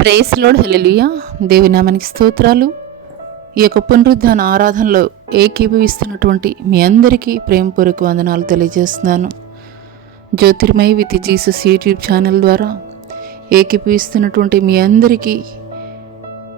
Praise lord. హల్లెలూయా. దేవుని నామానికి స్తోత్రాలు. ఈ యొక్క పునరుద్ధాన ఆరాధనలో ఏకీభవిస్తున్నటువంటి మీ అందరికీ ప్రేమపూర్వక వందనాలు తెలియజేస్తున్నాను. Jyothirmayi with Jesus YouTube channel ద్వారా ఏకీభవిస్తున్నటువంటి మీ అందరికీ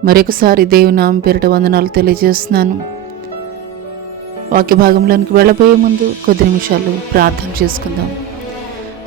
మరొకసారి దేవుని నామం పేరిట వందనాలు తెలియజేస్తున్నాను. వాక్య భాగంలోనికి వెళ్ళబోయే ముందు కొద్ది నిమిషాలు ప్రార్థన చేసుకుందాం.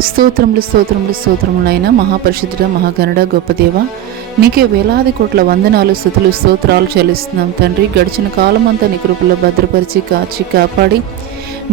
స్తోత్రములు స్తోత్రములు స్తోత్రములైన మహాపరిశుద్ధుడ, మహాగణుడ, గొప్ప దేవ, నీకే వేలాది కోట్ల వందనాలు, స్తుతులు, స్తోత్రాలు చెల్లిస్తున్నాం తండ్రి. గడిచిన కాలం అంతా నీ కృపలో భద్రపరిచి కాచి కాపాడి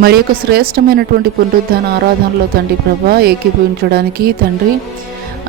మరి యొక్క శ్రేష్టమైనటువంటి పునరుద్ధాన ఆరాధనలో తండ్రి ప్రభా ఏకీభవించడానికి తండ్రి,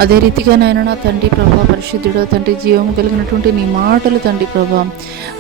అదే రీతిగా నాయన నా తండ్రి ప్రభా పరిశుద్ధుడో తండ్రి, జీవము కలిగినటువంటి నీ మాటలు తండ్రి ప్రభా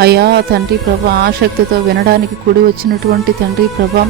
అయ్యా తండ్రి ప్రభా ఆసక్తితో వినడానికి కూడి వచ్చినటువంటి తండ్రి ప్రభా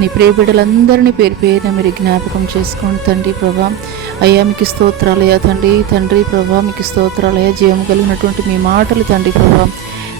నీ ప్రియబిడ్డలందరినీ పేరు పేరున మీరు జ్ఞాపకం చేసుకోండి తండ్రి ప్రభా. అయ్యా మీకు స్తోత్రాలయ్యా తండ్రి ప్రభా, మీకు స్తోత్రాలయ్యా. జీవము కలిగినటువంటి మీ మాటలు తండ్రి ప్రభా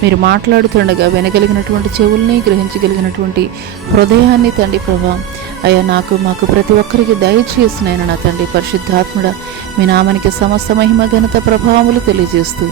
మీరు మాట్లాడుతుండగా వినగలిగినటువంటి చెవుల్ని, గ్రహించగలిగినటువంటి హృదయాన్ని తండ్రి ప్రభా అయ్యా మాకు ప్రతి ఒక్కరికి దయచేసినైన నా తండ్రి పరిశుద్ధాత్ముడ, మీ నామానికి సమస్త మహిమ ఘనత ప్రభావములు తెలియజేస్తూ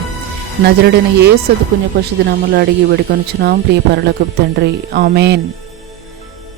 నజరుడైన యేసు పుణ్య పరిశుద్ధ నామములో అడిగి వేడుకొనుచున్నాం ప్రియ పరలోకపు తండ్రి, ఆమేన్.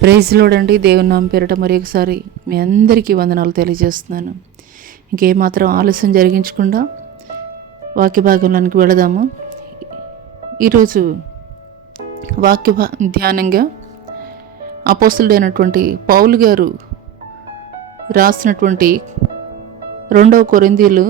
ప్రైజ్ లార్డ్ అండి. దేవుని నామం పేరిట మరి ఒకసారి మీ అందరికీ వందనాలు తెలియజేస్తున్నాను. ఇంకేమాత్రం ఆలస్యం జరిగించకుండా వాక్య భాగంలోనికి వెళదాము. ఈరోజు వాక్య ధ్యానంగా అపోస్తలుడైనటువంటి పౌలు గారు రాసినటువంటి 2 కొరింథీయులు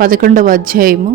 11వ అధ్యాయము,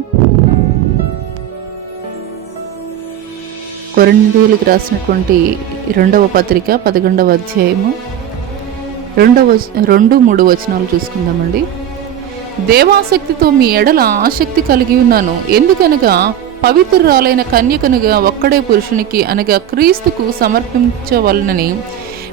కొరింథీయులకు రాసినటువంటి 2వ పత్రిక 11వ అధ్యాయము 2-3 వచనాలు చూసుకుందామండి. దేవాసక్తితో మీ ఎడల ఆసక్తి కలిగి ఉన్నాను, ఎందుకనగా పవిత్రురాలైన కన్యకనుగా ఒక్కడే పురుషునికి అనగా క్రీస్తుకు సమర్పించవలనని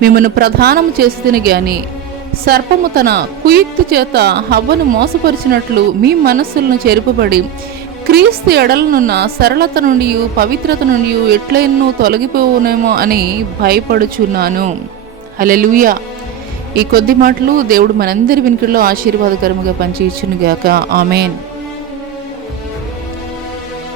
మిమ్మల్ని ప్రధానము చేసితిని గాని, సర్పము తన కుయుక్తి చేత హవ్వను మోసపరిచినట్లు మీ మనస్సులను చెరుపబడి క్రీస్తు ఎడలనున్న సరళత నుండి పవిత్రత నుండి ఎట్లయినో తొలగిపోవునేమో అని భయపడుచున్నాను. హల్లెలూయా. ఈ కొద్ది మాటలు దేవుడు మనందరి వినికిడిలో ఆశీర్వాదకరముగా పనిచేయుచునుగాక, ఆమేన్.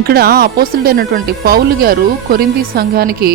ఇక్కడ అపోస్తలుడైనటువంటి పౌలు గారు కొరింథీ సంఘానికి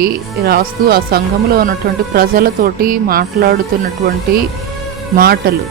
రాస్తూ ఆ సంఘంలో ఉన్నటువంటి ప్రజలతోటి మాట్లాడుతున్నటువంటి మాటలు,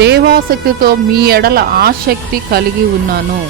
దేవాసక్తితో మీ ఎడల ఆసక్తి కలిగి ఉన్నాను,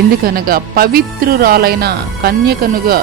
ఎందుకనగా పవిత్రురాలైన కన్యకనుగా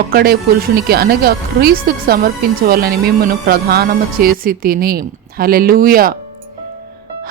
ఒక్కడే పురుషునికి అనగా క్రీస్తుకు సమర్పించవాలని మిమ్మను ప్రధానము చేసి తిని. హల్లెలూయా,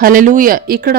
హల్లెలూయా. ఇక్కడ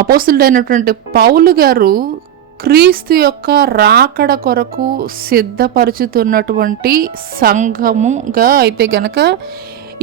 అపోస్తలుడైనటువంటి పౌలు గారు క్రీస్తు యొక్క రాకడ కొరకు సిద్ధపరుచుతున్నటువంటి సంఘముగా అయితే గనక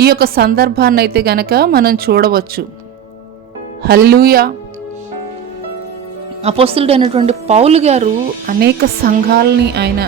ఈ యొక్క సందర్భాన్ని అయితే గనక మనం చూడవచ్చు. హల్లెలూయా. అపోస్తలుడైనటువంటి పౌలు గారు అనేక సంఘాలని ఆయన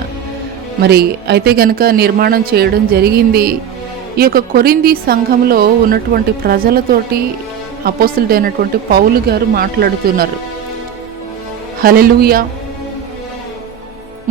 మరి అయితే గనక నిర్మాణం చేయడం జరిగింది. ఈ యొక్క కొరింథీ సంఘంలో ఉన్నటువంటి ప్రజలతోటి అపోస్తలుడైనటువంటి పౌలు గారు మాట్లాడుతున్నారు. హల్లెలూయా.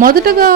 మొదటగా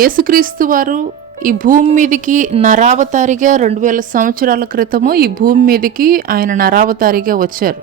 యేసుక్రీస్తు వారు ఈ భూమి మీదకి నరావతారిగా 2000 సంవత్సరాల క్రితము ఈ భూమి మీదకి ఆయన నరావతారిగా వచ్చారు.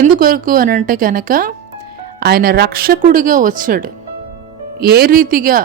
ఎందుకొరకు అని అంటే కనుక ఆయన రక్షకుడిగా వచ్చాడు. ఏ రీతిగా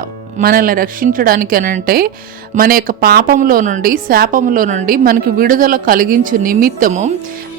మనల్ని రక్షించడానికి అనంటే మన యొక్క పాపంలో నుండి, శాపంలో నుండి మనకి విడుదల కలిగించు నిమిత్తము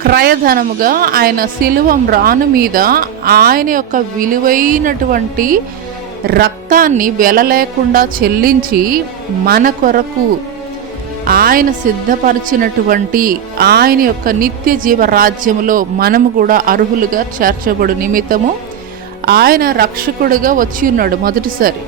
క్రయధనముగా ఆయన శిలువ మ్రాను మీద ఆయన యొక్క విలువైనటువంటి రక్తాన్ని వెల లేకుండా చెల్లించి మన కొరకు ఆయన సిద్ధపరిచినటువంటి ఆయన యొక్క నిత్య జీవ రాజ్యములో మనము కూడా అర్హులుగా చేర్చబడు నిమిత్తము ఆయన రక్షకుడిగా వచ్చి ఉన్నాడు మొదటిసారి.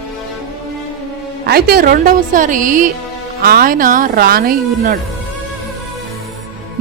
అయితే రెండవసారి ఆయన రానై ఉన్నాడు.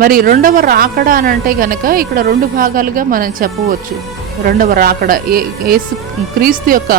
మరి రెండవ రాకడ అని అంటే కనుక ఇక్కడ 2 భాగాలుగా మనం చెప్పవచ్చు. రెండవ రాకడ యేసు క్రీస్తు యొక్క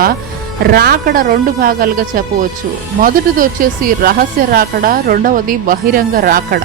రాకడ 2 భాగాలుగా చెప్పవచ్చు. మొదటిది వచ్చేసి రహస్య రాకడ, రెండవది బహిరంగ రాకడ.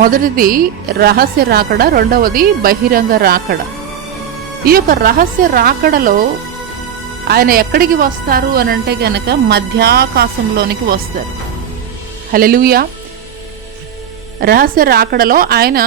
మొదటిది రహస్య రాకడ, రెండవది బహిరంగ రాకడ. ఈ యొక్క రహస్య రాకడలో ఆయన ఎక్కడికి వస్తారు అని అంటే గనక మధ్యాకాశంలోనికి వస్తారు. హల్లెలూయా. రహస్య రాకడలో ఆయన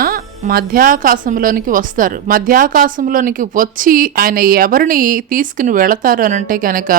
మధ్యాకాశంలోనికి వస్తారు. మధ్యాకాశంలోనికి వచ్చి ఆయన ఎవరిని తీసుకుని వెళతారు అని అంటే కనుక,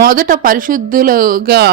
మొదట పరిశుద్ధులుగా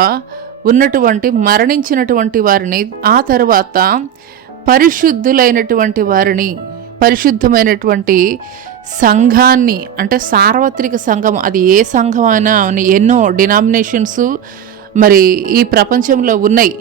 ఉన్నటువంటి మరణించినటువంటి వారిని, ఆ తర్వాత పరిశుద్ధులైనటువంటి వారిని, పరిశుద్ధమైనటువంటి సంఘాన్ని, అంటే సార్వత్రిక సంఘం, అది ఏ సంఘం అయినా ఎన్నో డినామినేషన్స్ మరి ఈ ప్రపంచంలో ఉన్నాయి.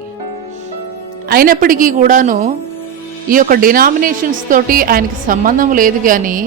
అయినప్పటికీ కూడాను ఈ యొక్క డినామినేషన్స్ తోటి ఆయనకి సంబంధం లేదు, కానీ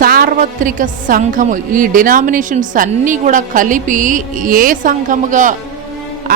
సార్వత్రిక సంఘము, ఈ డినామినేషన్స్ అన్నీ కూడా కలిపి ఏ సంఘముగా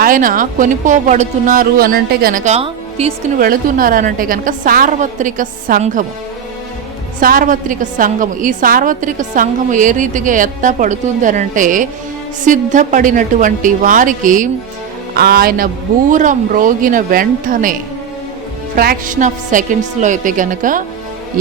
ఆయన కొనిపోబడుతున్నారు అనంటే గనక, తీసుకుని వెళుతున్నారు అనంటే కనుక సార్వత్రిక సంఘము. సార్వత్రిక సంఘము, ఈ సార్వత్రిక సంఘము ఏ రీతిగా ఎత్తపడుతుంది అనంటే, సిద్ధపడినటువంటి వారికి ఆయన బూర మ్రోగిన వెంటనే ఫ్రాక్షన్ ఆఫ్ సెకండ్స్లో అయితే గనక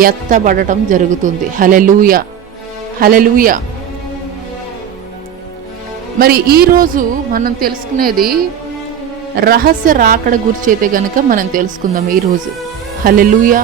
ఎత్తబడటం జరుగుతుంది. హల్లెలూయా, హల్లెలూయా. మరి ఈరోజు మనం తెలుసుకునేది రహస్య రాకడ గురించి అయితే గనక మనం తెలుసుకుందాం ఈరోజు. హల్లెలూయా,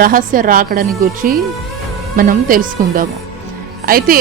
రహస్య రాకడని గురించి మనం తెలుసుకుందాము. అయితే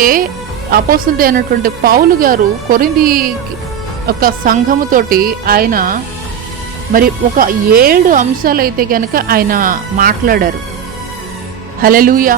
అపోస్తలుడు అయినటువంటి పౌలు గారు కొరింథీ ఒక సంఘముతోటి ఆయన మరి ఒక 7 అంశాలు అయితే కనుక ఆయన మాట్లాడారు. హల్లెలూయా.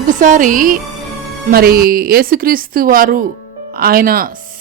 ఒకసారి మరి యేసుక్రీస్తు వారు ఆయన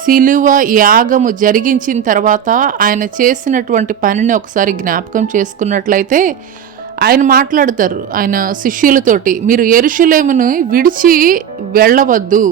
సిలువ యాగము జరిగించిన తర్వాత ఆయన చేసినటువంటి పనిని ఒకసారి జ్ఞాపకం చేసుకున్నట్లయితే ఆయన మాట్లాడతారు ఆయన శిష్యులతోటి, మీరు యెరూషలేమును విడిచి వెళ్ళవద్దు.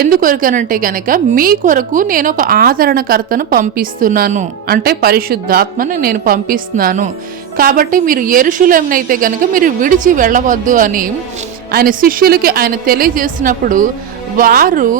ఎందుకొరకనంటే కనుక మీ కొరకు నేను ఒక ఆదరణకర్తను పంపిస్తున్నాను, అంటే పరిశుద్ధాత్మను నేను పంపిస్తున్నాను, కాబట్టి మీరు యెరూషలేమును అయితే కనుక మీరు విడిచి వెళ్ళవద్దు అని ఆయన శిష్యులకి ఆయన తెలియజేసినప్పుడు, వారు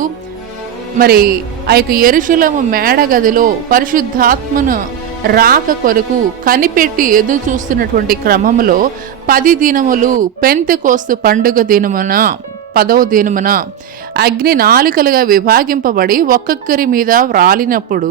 మరి ఆ యొక్క యెరూషలేము మేడగదిలో పరిశుద్ధాత్మను రాక కొరకు కనిపెట్టి ఎదురు చూస్తున్నటువంటి క్రమంలో 10 దినములు పెంతెకోస్తు పండుగ దినమున 10వ దినమున అగ్ని నాలుకలుగా విభాగింపబడి ఒక్కొక్కరి మీద వ్రాలినప్పుడు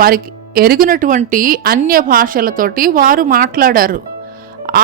వారికి ఎరిగినటువంటి అన్య భాషలతోటి వారు మాట్లాడారు.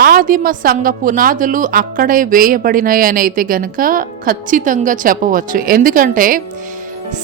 ఆదిమ సంఘ పునాదులు అక్కడే వేయబడినాయి అని అయితే గనక ఖచ్చితంగా చెప్పవచ్చు. ఎందుకంటే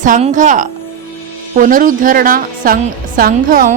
సంఘ పునరుద్ధరణ, సంఘం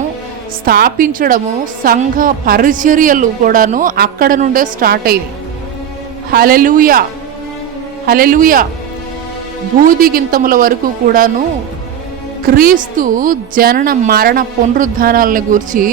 స్థాపించడము, సంఘ పరిచర్యలు కూడాను అక్కడ నుండే స్టార్ట్ అయింది. హల్లెలూయా, హల్లెలూయా. భూదిగింతముల వరకు కూడాను క్రీస్తు జనన మరణ పునరుద్ధానాలను గురించి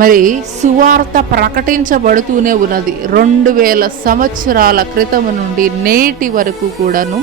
మరి సువార్త ప్రకటించబడుతూనే ఉన్నది. 2000 సంవత్సరాల క్రితం నుండి నేటి వరకు కూడాను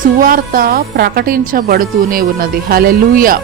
సువార్త ప్రకటించబడుతూనే ఉన్నది. హల్లెలూయా,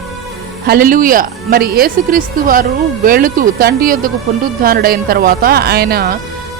హల్లెలూయా. మరి యేసుక్రీస్తు వారు వెళుతూ తండ్రి యొద్దకు పునరుద్ధానుడైన తర్వాత ఆయన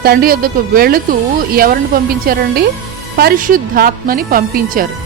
తండ్రి యొద్దకు వెళుతూ ఎవరిని పంపించారండి? పరిశుద్ధాత్మని పంపించారు.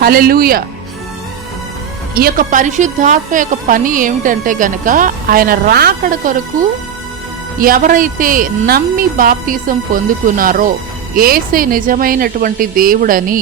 హల్లెలూయా. ఈ యొక్క పరిశుద్ధాత్మ యొక్క పని ఏమిటంటే గనక, ఆయన రాకడ కొరకు ఎవరైతే నమ్మి బాప్తీసం పొందుకున్నారో, యేసే నిజమైనటువంటి దేవుడని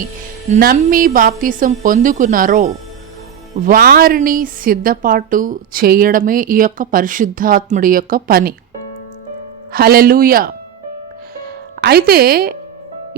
నమ్మి బాప్తీసం పొందుకున్నారో వారిని సిద్ధపాటు చేయడమే ఈ యొక్క పరిశుద్ధాత్ముడి యొక్క పని. హల్లెలూయా. అయితే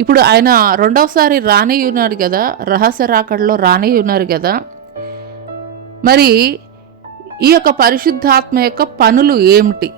ఇప్పుడు ఆయన రెండవసారి రానేయున్నారు కదా, రహస్య రాకడలో రానేయున్నారు కదా. మరి ఈ యొక్క పరిశుద్ధాత్మ యొక్క పనులు ఏమిటి?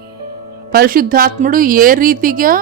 పరిశుద్ధాత్ముడు ఏ రీతిగా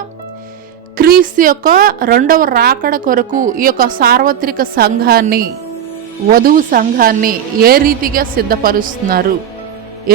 క్రీస్తు యొక్క రెండవ రాకడ కొరకు ఈ యొక్క సార్వత్రిక సంఘాన్ని, వధువు సంఘాన్ని ఏ రీతిగా సిద్ధపరుస్తున్నారు,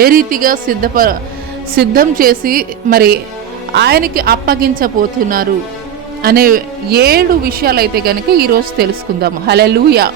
ఏ రీతిగా సిద్ధం చేసి మరి ఆయనకి అప్పగించబోతున్నారు అనే 7 విషయాలు అయితే కనుక ఈరోజు తెలుసుకుందాము. హల్లెలూయా.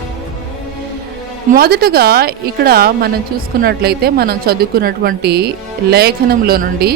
మొదటగా ఇక్కడ మనం చూసుకున్నట్లయితే మనం చదువుకున్నటువంటి లేఖనంలో నుండి,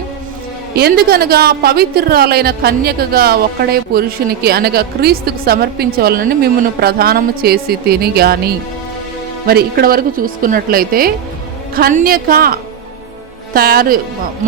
ఎందుకనగా పవిత్రురాలైన కన్యకగా ఒక్కడే పురుషునికి అనగా క్రీస్తుకు సమర్పించవాలని మిమ్మల్ని ప్రధానము చేసి తిని గాని. మరి ఇక్కడ వరకు చూసుకున్నట్లయితే కన్యక తయారు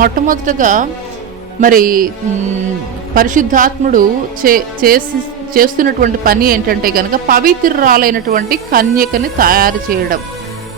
మొట్టమొదటగా మరి పరిశుద్ధాత్ముడు చేస్తున్నటువంటి పని ఏంటంటే కనుక పవిత్రురాలైనటువంటి కన్యకని తయారు చేయడం.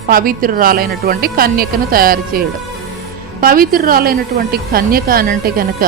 పవిత్రురాలైనటువంటి కన్యకను తయారు చేయడం. పవిత్రురాలైనటువంటి కన్యక అనంటే కనుక,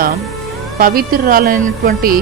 పవిత్రురాలైనటువంటి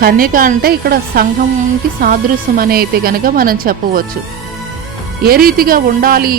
కన్యక అంటే ఇక్కడ సంఘంకి సాదృశ్యం అని అయితే కనుక మనం చెప్పవచ్చు. ఏ రీతిగా ఉండాలి,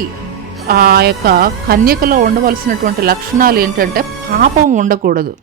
ఆ యొక్క కన్యకలో ఉండవలసినటువంటి లక్షణాలు ఏంటంటే, పాపం ఉండకూడదు,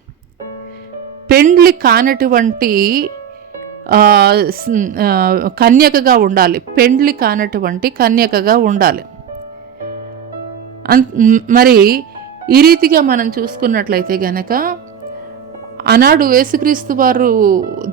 పెండ్లి కానటువంటి కన్యకగా ఉండాలి, పెండ్లి కానటువంటి కన్యకగా ఉండాలి. మరి ఈ రీతిగా మనం చూసుకున్నట్లయితే గనక, ఆనాడు యేసుక్రీస్తు వారు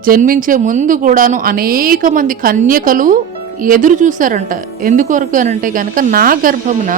జన్మించే ముందు కూడాను అనేక మంది కన్యకలు ఎదురు చూశారంట. ఎందుకొరకు అనంటే కనుక, నా గర్భమున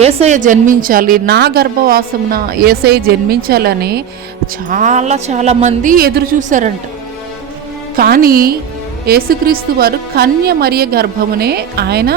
యేసయ్య జన్మించాలి, నా గర్భవాసమున యేసయ్య జన్మించాలని చాలా మంది ఎదురు చూశారంట. కానీ యేసుక్రీస్తు వారు కన్య మరియ గర్భమునే ఆయన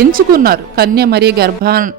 ఎంచుకున్నారు. కన్య మరియ గర్భాన్ని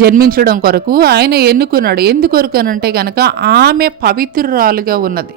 జన్మించడం కొరకు ఆయన ఎన్నుకున్నాడు. ఎందుకొరకు అనంటే కనుక, ఆమె పవిత్రురాలుగా ఉన్నది,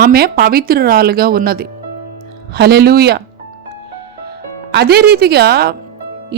ఆమె పవిత్రురాలుగా ఉన్నది. హల్లెలూయా. అదే రీతిగా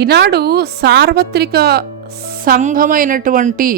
ఈనాడు సార్వత్రిక సంఘమైనటువంటి,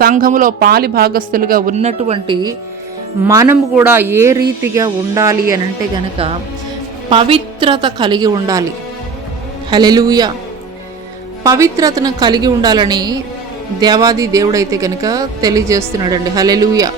సంఘములో పాలి భాగస్థులుగా ఉన్నటువంటి మనము కూడా ఏ రీతిగా ఉండాలి అని అంటే గనక, పవిత్రత కలిగి ఉండాలి. హల్లెలూయా. పవిత్రతను కలిగి ఉండాలని దేవాది దేవుడైతే కనుక తెలియజేస్తున్నాడండి. హల్లెలూయా.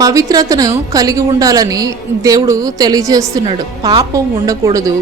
పవిత్రతను కలిగి ఉండాలని దేవుడు తెలియజేస్తున్నాడు. పాపం ఉండకూడదు,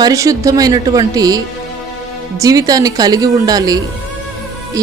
పరిశుద్ధమైనటువంటి జీవితాన్ని కలిగి ఉండాలి,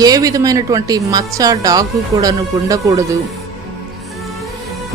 ఏ విధమైనటువంటి మచ్చ డాగు కూడాను ఉండకూడదు.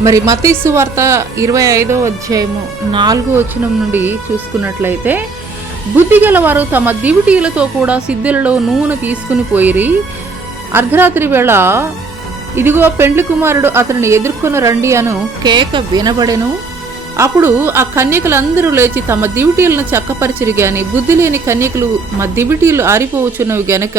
మరి మత్తయి సువార్త 25వ అధ్యాయము 4వ వచనం నుండి చూసుకున్నట్లయితే, బుద్ధిగల వారు తమ దివిటీలతో కూడా సిద్ధులలో నూనె తీసుకుని పోయిరి. అర్ధరాత్రి వేళ ఇదిగో పెండ్లి కుమారుడు అతనిని ఎదుర్కొని రండి అను కేక వినబడెను. అప్పుడు ఆ కన్యకలందరూ లేచి తమ దివిటీలను చక్కపరిచిరి గాని, బుద్ధి లేని కన్యకలు మా దివిటీలు ఆరిపోవచ్చున్నవి గనక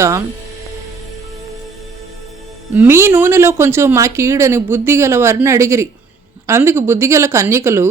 మీ నూనెలో కొంచెం మాకీడని బుద్ధిగల వారిని అడిగిరి. అందుకు బుద్ధిగల కన్యకలు,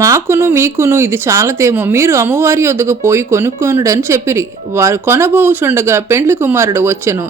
మాకును మీకును ఇది చాలతేమో, మీరు అమ్మవారి వద్దకు పోయి కొనుక్కొనుడని చెప్పిరి. వారు కొనబోచుండగా పెండ్లి కుమారుడు వచ్చెను.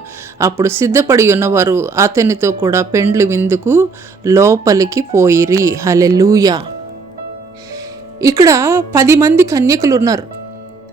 అప్పుడు సిద్ధపడి ఉన్నవారు అతనితో కూడా పెండ్లి విందుకు లోపలికి పోయిరి. హల్లెలూయా. ఇక్కడ 10 మంది కన్యకలు ఉన్నారు.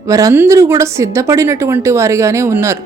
వారందరూ కూడా సిద్ధపడినటువంటి వారిగానే ఉన్నారు.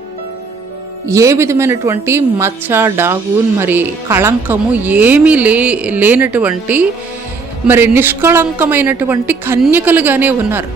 ఏ విధమైనటువంటి మచ్చ డాగు మరి కళంకము ఏమీ లేనటువంటి మరి నిష్కళంకమైనటువంటి కన్యకలుగానే ఉన్నారు.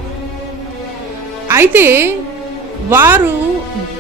అయితే వారు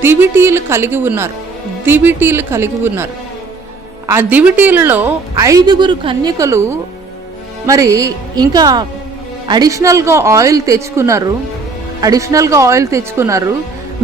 దివిటీలు కలిగి ఉన్నారు, దివిటీలు కలిగి ఉన్నారు. ఆ దివిటీలలో 5 కన్యకలు మరి ఇంకా అడిషనల్గా ఆయిల్ తెచ్చుకున్నారు.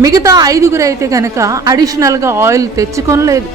మిగతా 5 అయితే కనుక అడిషనల్గా ఆయిల్ తెచ్చుకొనలేదు.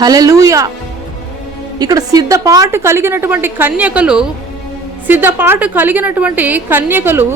హల్లెలూయా. ఇక్కడ సిద్ధపాటు కలిగినటువంటి కన్యకలు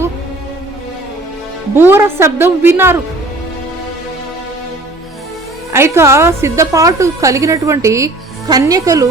బూర శబ్దం విన్నారు. ఇక సిద్ధపాటు కలిగినటువంటి కన్యకలు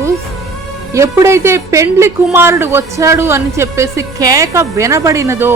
ఎప్పుడైతే పెండ్లి కుమారుడు వచ్చాడు అని చెప్పేసి కేక వినబడిందో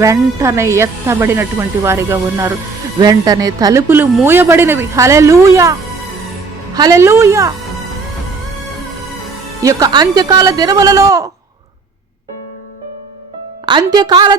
వెంటనే ఎత్తబడినటువంటి వారిగా ఉన్నారు. వెంటనే తలుపులు మూయబడినవి. హల్లెలూయా. హల్లెలూయా. ఈ యొక్క అంత్యకాల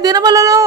దినములలో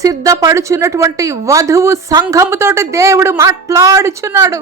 సిద్ధపడుచున్నటువంటి వధువు సంఘముతోటి దేవుడు మాట్లాడుచున్నాడు.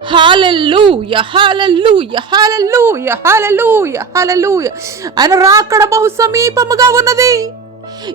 హల్లెలూయా. హల్లెలూయా. హల్లెలూయా. హల్లెలూయా. హల్లెలూయా. ఆయన రాకడ బహు సమీపముగా ఉన్నది.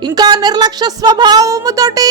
ఇంకా నిర్లక్ష్య స్వభావముతోటి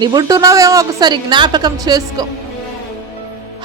నీవుంటున్నావేమో ఒకసారి జ్ఞాపకం చేసుకో.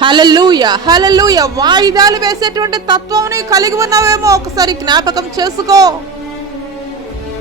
హల్లెలూయా. హల్లెలూయా. వాయిదాలు వేసేటువంటి తత్వం కలిగి ఉన్నావేమో ఒకసారి జ్ఞాపకం చేసుకో.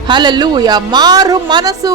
హల్లెలూయా. మారు మనసు,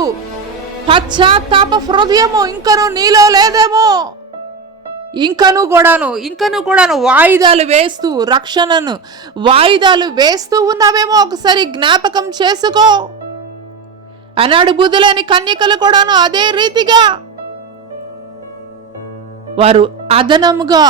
పశ్చాత్తాప హృదయము ఇంకను నీలో లేదేమో. ఇంకను కూడాను వాయిదాలు వేస్తూ, రక్షణను వాయిదాలు వేస్తూ ఉన్నావేమో ఒకసారి జ్ఞాపకం చేసుకో. ఆనాడు బుద్ధులేని కన్యకలు కూడాను అదే రీతిగా వారు అదనముగా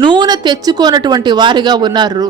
నూనె తెచ్చుకోనటువంటి వారిగా ఉన్నారు.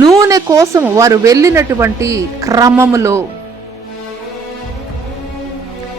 నూనె కోసం వారు వెళ్ళినటువంటి క్రమములో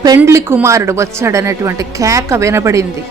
పెండ్లి కుమారుడు వచ్చాడనేటువంటి కేక వినబడింది.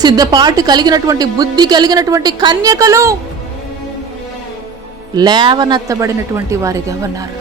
సిద్ధపాటు కలిగినటువంటి బుద్ధి కలిగినటువంటి కన్యకలు లేవనెత్తబడినటువంటి వారిగా ఉన్నారు.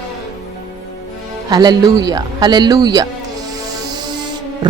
హల్లెలూయా, హల్లెలూయా.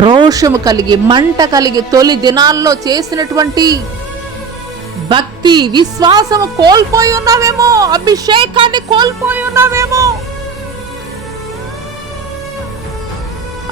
రోషము కలిగి మంట కలిగి తొలి దినాల్లో చేసినటువంటి భక్తి విశ్వాసము కోల్పోయి ఉన్నావేమో, అభిషేకాన్ని కోల్పోయి ఉన్నావేమో.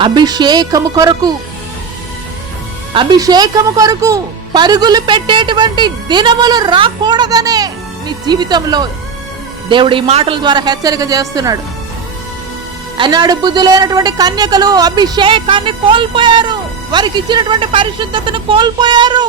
అభిషేకము కొరకు పరుగులు పెట్టేటువంటి దినములు రాకూడదనే నీ జీవితంలో దేవుడు ఈ మాటల ద్వారా హెచ్చరిక చేస్తున్నాడు. అన్నాడు, బుద్ధి లేనటువంటి కన్యకలు అభిషేకాన్ని కోల్పోయారు, వారికి ఇచ్చినటువంటి పరిశుద్ధతను కోల్పోయారు.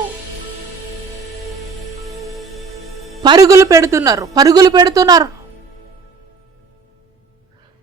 పరుగులు పెడుతున్నారు.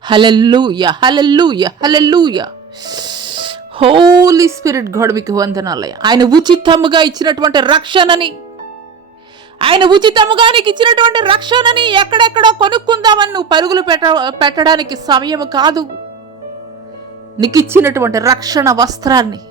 హల్లెలూయా, హల్లెలూయా, హల్లెలూయా. హోలీ స్పిరిట్ గాడ్ మీకు వందనాలయ్యా. ఆయన ఉచితముగా ఇచ్చినటువంటి రక్షణని, ఆయన ఉచితముగా నీకు ఇచ్చినటువంటి రక్షణని ఎక్కడెక్కడో కొనుక్కుందామని నువ్వు పరుగులు పెట్టడానికి సమయం కాదు. నీకు ఇచ్చినటువంటి రక్షణ వస్త్రాన్ని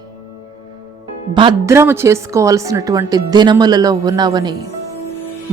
భద్రము చేసుకోవాల్సినటువంటి దినములలో ఉన్నావని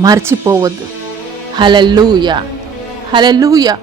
మర్చిపోవద్దు. హల్లెలూయా, హల్లెలూయా.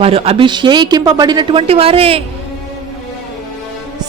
వారు అభిషేకింపబడినటువంటి వారే,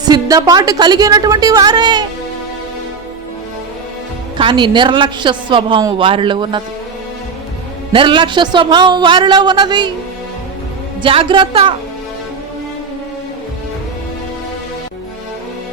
సిద్ధపాటు కలిగినటువంటి వారే. కానీ నిర్లక్ష్య స్వభావం వారిలో ఉన్నది. జాగ్రత్త.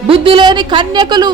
బుద్ధి లేని కన్యకలు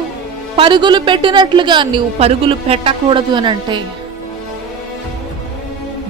పరుగులు పెట్టినట్లుగా నీవు పరుగులు పెట్టకూడదు అని అంటే,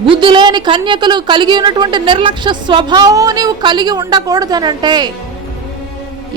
బుద్ధి లేని కన్యకలు కలిగి ఉన్నటువంటి నిర్లక్ష్య స్వభావం నీవు కలిగి ఉండకూడదు అని అంటే,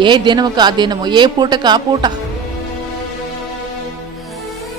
ఏ దినముకు ఆ దినము, ఏ పూటకు ఆ పూట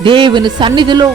దేవుని సన్నిధిలో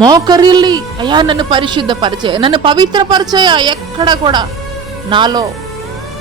మోకరిల్లి, అయ్యా నన్ను పరిశుద్ధపరిచే, నన్ను పవిత్రపరిచయ, ఎక్కడ కూడా నాలో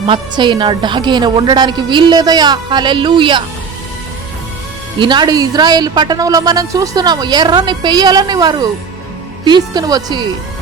మచ్చైన డాగైన ఉండడానికి వీల్లేదయ్యా. హల్లెలూయా. ఈనాడు ఇజ్రాయేల్ పట్టణంలో మనం చూస్తున్నాము, ఎర్రని పెయ్యాలని వారు తీసుకుని వచ్చి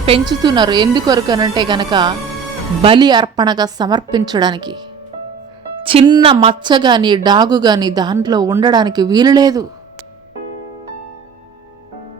పెంచుతున్నారు. ఎందుకొరకనంటే గనక బలి అర్పణగా సమర్పించడానికి. చిన్న మచ్చ గాని డాగు గాని దాంట్లో ఉండడానికి వీలు లేదు.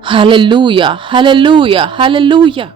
హల్లెలూయా, హల్లెలూయా, హల్లెలూయా.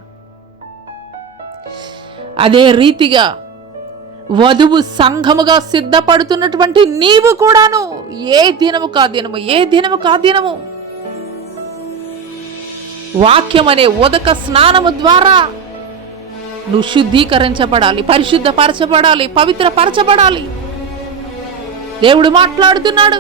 అదే రీతిగా వధువు సంఘముగా సిద్ధపడుతున్నటువంటి నీవు కూడాను ఏ దినము కా దినము వాక్యం అనే ఉదక స్నానము ద్వారా నువ్వు శుద్ధీకరించబడాలి, పరిశుద్ధపరచబడాలి, పవిత్రపరచబడాలి. దేవుడు మాట్లాడుతున్నాడు.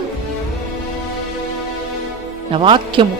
నా వాక్యము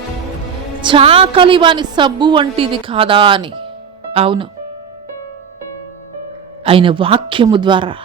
చాకలి వాని సబ్బు వంటిది కాదా అని. అవును, ఆయన వాక్యము ద్వారా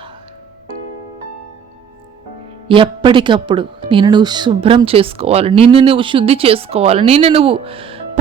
ఎప్పటికప్పుడు నిన్ను నువ్వు శుభ్రం చేసుకోవాలి, నిన్ను నువ్వు శుద్ధి చేసుకోవాలి, నిన్ను నువ్వు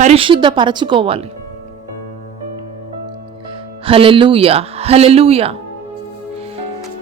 పరిశుద్ధపరచుకోవాలి. హల్లెలూయా, హల్లెలూయా.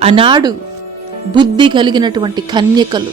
ఆనాడు బుద్ధి కలిగినటువంటి కన్యకలు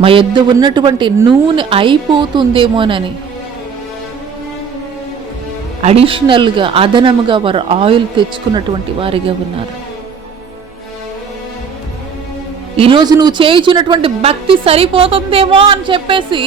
మా యొద్ద ఉన్నటువంటి నూనె అయిపోతుందేమోనని అడిషనల్గా, అదనముగా వారు ఆయిల్ తెచ్చుకున్నటువంటి వారిగా ఉన్నారు. ఈరోజు నువ్వు చేయించినటువంటి భక్తి సరిపోతుందేమో అని చెప్పేసి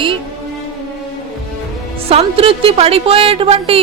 సంతృప్తి పడిపోయేటువంటి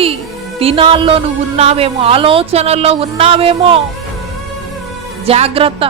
దినాల్లో నువ్వు ఉన్నావేమో, ఆలోచనల్లో ఉన్నావేమో. జాగ్రత్త.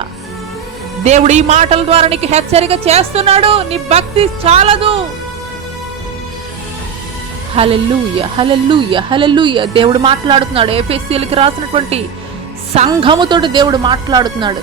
దేవుడు ఈ మాటల ద్వారా నీకు హెచ్చరిక చేస్తున్నాడు. నీ భక్తి చాలదు. హల్లెలూయా, హల్లెలూయా, హల్లెలూయా. దేవుడు మాట్లాడుతున్నాడు. ఎఫెసీయులకు రాసినటువంటి సంఘముతోటి దేవుడు మాట్లాడుతున్నాడు.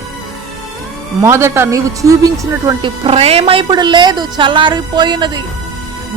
మొదట నీవు చూపించినటువంటి ప్రేమ ఇప్పుడు లేదు, చల్లారిపోయినది.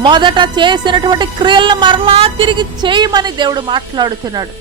మొదట చేసినటువంటి క్రియలను మరలా తిరిగి చేయమని దేవుడు మాట్లాడుతున్నాడు.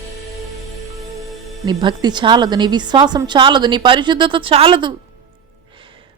నీ భక్తి చాలదు, నీ విశ్వాసం చాలదు, నీ పరిశుద్ధత చాలదు.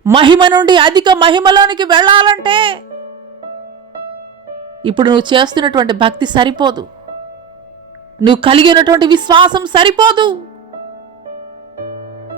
మహిమ నుండి అధిక మహిమలోనికి వెళ్ళాలంటే ఇప్పుడు నువ్వు చేస్తున్నటువంటి భక్తి సరిపోదు, నువ్వు కలిగి ఉన్నటువంటి విశ్వాసం సరిపోదు.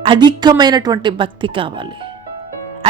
అధికమైనటువంటి భక్తి కావాలి,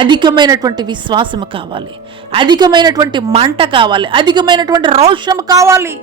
అధికమైనటువంటి విశ్వాసం కావాలి, అధికమైనటువంటి మంట కావాలి, అధికమైనటువంటి రోషం కావాలి.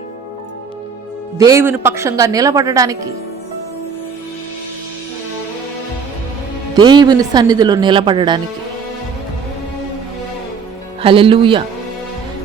దేవుని పక్షంగా నిలబడడానికి, దేవుని సన్నిధిలో నిలబడడానికి. హల్లెలూయా.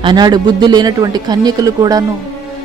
ఆనాడు బుద్ధి లేనటువంటి కన్యకలు కూడాను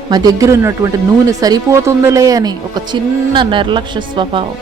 మా దగ్గర ఉన్నటువంటి నూనె సరిపోతుందిలే అని ఒక చిన్న నిర్లక్ష్య స్వభావం.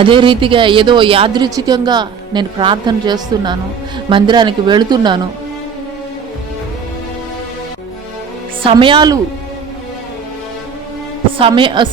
అదే రీతిగా ఏదో యాదృచ్ఛికంగా నేను ప్రార్థన చేస్తున్నాను, మందిరానికి వెళుతున్నాను,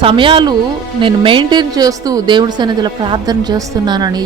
సమయాలు నేను మెయింటైన్ చేస్తూ దేవుడి సన్నిధిలో ప్రార్థన చేస్తున్నానని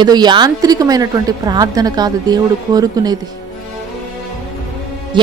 ఏదో యాంత్రికమైనటువంటి ప్రార్థన కాదు దేవుడు కోరుకునేది.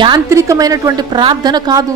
యాంత్రికమైనటువంటి ప్రార్థన కాదు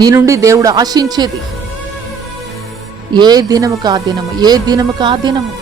నీ నుండి దేవుడు ఆశించేది. ఏ దినము కా దినము, ఏ దినము కా దినము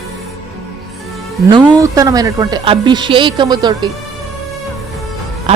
నూతనమైనటువంటి అభిషేకముతోటి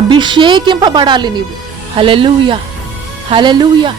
అభిషేకింపబడాలి నీవు. హల్లెలూయా, హల్లెలూయా.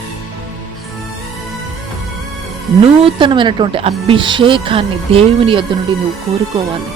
నూతనమైనటువంటి అభిషేకాన్ని దేవుని యొద్ద నుండి నువ్వు కోరుకోవాలి.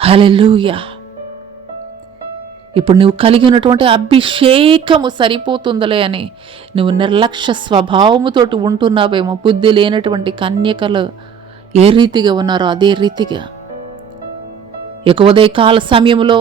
హల్లెలూయా. ఇప్పుడు నువ్వు కలిగి ఉన్నటువంటి అభిషేకము సరిపోతుందిలే అని నువ్వు నిర్లక్ష్య స్వభావముతోటి ఉంటున్నావేమో. బుద్ధి లేనటువంటి కన్యకలు ఏ రీతిగా ఉన్నారో అదే రీతిగా ఇక ఉదయకాల సమయంలో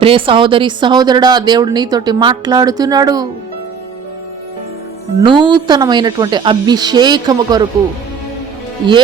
ప్రియ సహోదరి సహోదరుడా, దేవుడు నీతోటి మాట్లాడుతున్నాడు. నూతనమైనటువంటి అభిషేకము కొరకు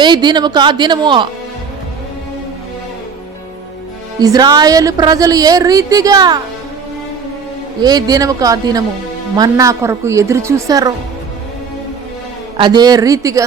ఏ దినముకు ఆ దినము ఇజ్రాయేలు ప్రజలు ఏ రీతిగా ఏ దినముకు ఆ దినము మన్నా కొరకు ఎదురు చూశారో అదే రీతిగా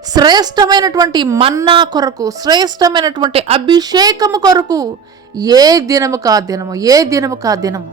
శ్రేష్టమైనటువంటి మన్నా కొరకు, శ్రేష్టమైనటువంటి అభిషేకము కొరకు ఏ దినముకు ఆ దినము, ఏ దినముకు ఆ దినము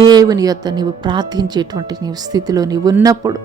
దేవుని యొద్ద నీవు ప్రార్థించేటువంటి నీవు స్థితిలో నీవు ఉన్నప్పుడు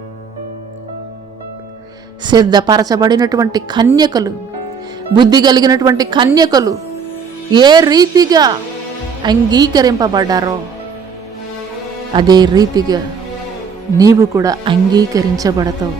సిద్ధపరచబడినటువంటి కన్యకలు, బుద్ధి కలిగినటువంటి కన్యకలు ఏ రీతిగా అంగీకరింపబడ్డారో అదే రీతిగా నీవు కూడా అంగీకరించబడతావు.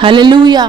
హల్లెలూయా.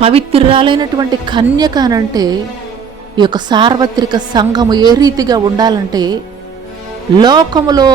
పవిత్రురాలైనటువంటి కన్యక అనంటే ఈ యొక్క సార్వత్రిక సంఘము ఏ రీతిగా ఉండాలంటే లోకములో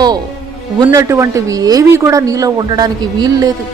ఉన్నటువంటివి ఏవి కూడా నీలో ఉండడానికి వీల్లేదు.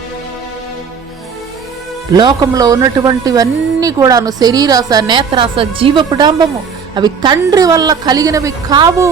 లోకంలో ఉన్నటువంటివన్నీ కూడాను శరీరాశ, నేత్రాశ, జీవపుడంబము అవి తండ్రి వల్ల కలిగినవి కావు,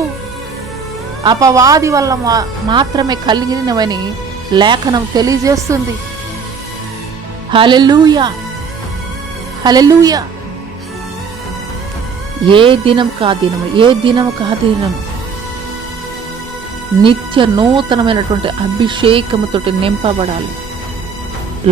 అపవాది వల్ల మాత్రమే కలిగినవని లేఖనం తెలియజేస్తుంది. హల్లెలూయా, హల్లెలూయా. ఏ దినం కా దినము, ఏ దినము కా దినము నిత్య నూతనమైనటువంటి అభిషేకముతోటి నింపబడాలి.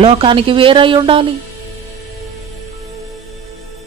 లోకానికి వేరై ఉండాలి.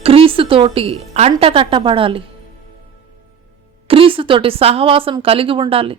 క్రీస్తుతోటి అంట కట్టబడాలి. క్రీస్తుతోటి సహవాసం కలిగి ఉండాలి.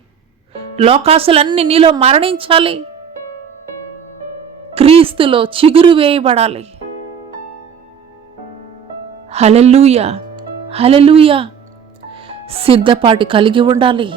లోకాశలన్నీ నీలో మరణించాలి. క్రీస్తులో చిగురు వేయబడాలి. హల్లెలూయా, హల్లెలూయా. సిద్ధపాటు కలిగి ఉండాలి.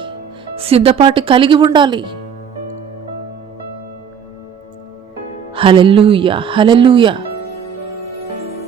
సిద్ధపాటు కలిగి ఉండాలి. హల్లెలూయా, హల్లెలూయా.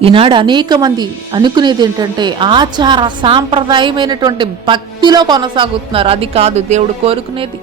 ఈనాడు అనేక మంది అనుకునేది ఏంటంటే ఆచార సాంప్రదాయమైనటువంటి భక్తిలో కొనసాగుతున్నారు. అది కాదు దేవుడు కోరుకునేది.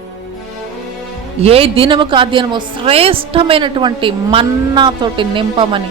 ఏ దినముకు ఆ దినము శ్రేష్టమైనటువంటి మన్నాతోటి నింపమని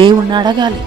దేవుణ్ణి అడగాలి.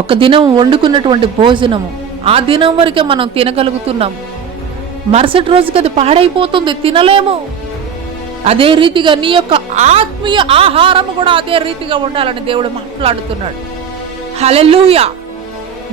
ఒక దినం వండుకున్నటువంటి భోజనము ఆ దినం వరకే మనం తినగలుగుతున్నాము. మరుసటి రోజుకి అది పాడైపోతుంది, తినలేము. అదే రీతిగా నీ యొక్క ఆత్మీయ ఆహారము కూడా అదే రీతిగా ఉండాలని దేవుడు మాట్లాడుతున్నాడు. హల్లెలూయా.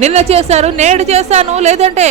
నిన్న చేశారు, నేడు చేశాను, లేదంటే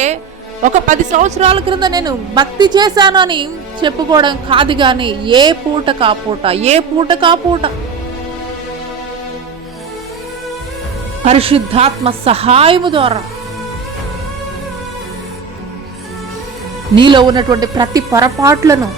ఒక 10 సంవత్సరాల క్రింద నేను భక్తి చేశాను అని చెప్పుకోవడం కాదు, కానీ ఏ పూట కాపూట, ఏ పూట కాపూట పరిశుద్ధాత్మ సహాయము ద్వారా నీలో ఉన్నటువంటి ప్రతి పొరపాట్లను,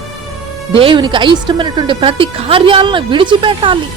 దేవునికి అయిష్టమైనటువంటి ప్రతి కార్యాలను విడిచిపెట్టాలి,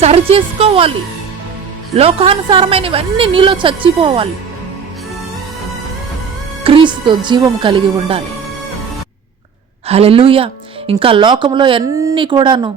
సరిచేసుకోవాలి. లోకానుసారమైనవన్నీ నీలో చచ్చిపోవాలి. క్రీస్తుతో జీవం కలిగి ఉండాలి. హల్లెలూయా. ఇంకా లోకంలో అన్నీ కూడాను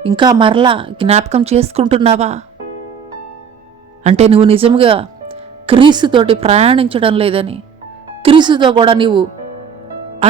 ఇంకా మరలా జ్ఞాపకం చేసుకుంటున్నావా? అంటే నువ్వు నిజంగా క్రీస్తుతోటి ప్రయాణించడం లేదని, క్రీస్తుతో కూడా నీవు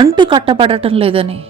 అంటు కట్టబడటం లేదని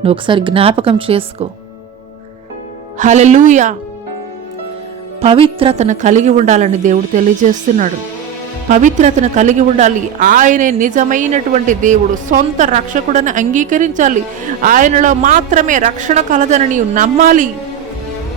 నువ్వు ఒకసారి జ్ఞాపకం చేసుకో. హల్లెలూయా. పవిత్రతను కలిగి ఉండాలని దేవుడు తెలియజేస్తున్నాడు. పవిత్రతను కలిగి ఉండాలి. ఆయనే నిజమైనటువంటి దేవుడు, సొంత రక్షకుడని అంగీకరించాలి. ఆయనలో మాత్రమే రక్షణ కలదని నీవు నమ్మాలి.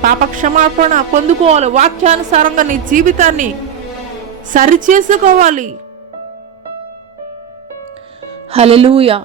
పాపక్షమాపణ పొందుకోవాలి. వాక్యానుసారంగా నీ జీవితాన్ని సరిచేసుకోవాలి. హల్లెలూయా.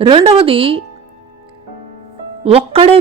రెండవది, ఒక్కడే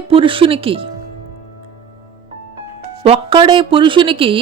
పురుషునికి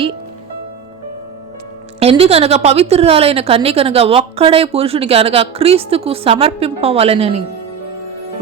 ఎందుకనగా పవిత్రురాలైన కన్యకనగా ఒక్కడే పురుషునికి అనగా క్రీస్తుకు సమర్పింపవలెనని.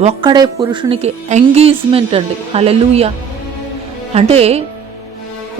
ఒక్కడే పురుషునికి ఎంగేజ్మెంట్ అండి. హల్లెలూయా. అంటే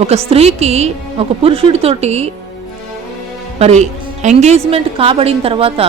ఒక స్త్రీకి ఒక పురుషుడితోటి మరి ఎంగేజ్మెంట్ కాబడిన తర్వాత,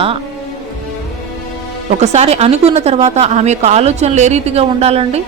ఒకసారి అనుకున్న తర్వాత ఆమె యొక్క ఆలోచనలు ఏ రీతిగా ఉండాలండి?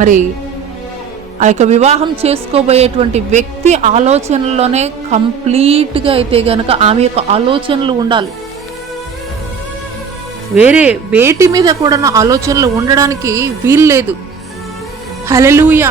మరి ఆ యొక్క వివాహం చేసుకోబోయేటువంటి వ్యక్తి ఆలోచనల్లోనే కంప్లీట్గా అయితే గనక ఆమె యొక్క ఆలోచనలు ఉండాలి. వేరే వేటి మీద కూడా ఆలోచనలు ఉండడానికి వీల్లేదు. హల్లెలూయా.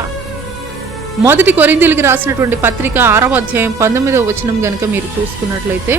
మొదటి కొరింథీయులకు రాసినటువంటి పత్రిక 6వ అధ్యాయం 19వ వచనం గనుక మీరు చూసుకున్నట్లయితే,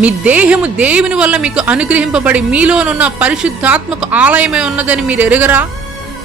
మీ దేహము దేవుని వల్ల మీకు అనుగ్రహింపబడి మీలోనున్న పరిశుద్ధాత్మకు ఆలయమై ఉన్నదని మీరు ఎరుగరా?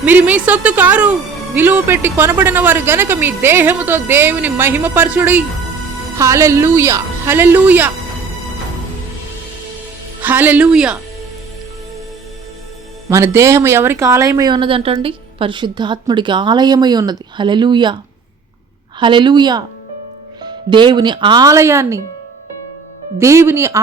మీరు మీ సొత్తు కారు, విలువ పెట్టి కొనబడిన వారు గనక మీ దేహముతో దేవుని మహిమపరచుడి. హల్లెలూయా. హల్లెలూయా. హల్లెలూయా. మన దేహం ఎవరికి ఆలయమై ఉన్నదంటండి? పరిశుద్ధాత్ముడికి ఆలయమై ఉన్నది. హల్లెలూయా. హల్లెలూయా. దేవుని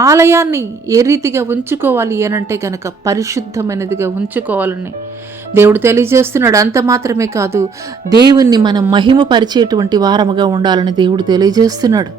ఆలయాన్ని ఏ రీతిగా ఉంచుకోవాలి అనంటే కనుక పరిశుద్ధమైనదిగా ఉంచుకోవాలని దేవుడు తెలియజేస్తున్నాడు. అంత మాత్రమే కాదు, దేవుణ్ణి మనం మహిమపరిచేటువంటి వారముగా ఉండాలని దేవుడు తెలియజేస్తున్నాడు.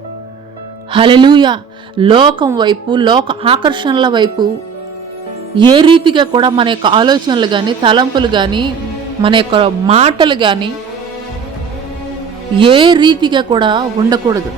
హల్లెలూయా. లోకం వైపు, లోక ఆకర్షణల వైపు ఏ రీతిగా కూడా మన యొక్క ఆలోచనలు కానీ, తలంపులు కానీ, మన యొక్క మాటలు కానీ ఏ రీతిగా కూడా ఉండకూడదు.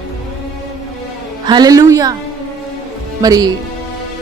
హల్లెలూయా. మరి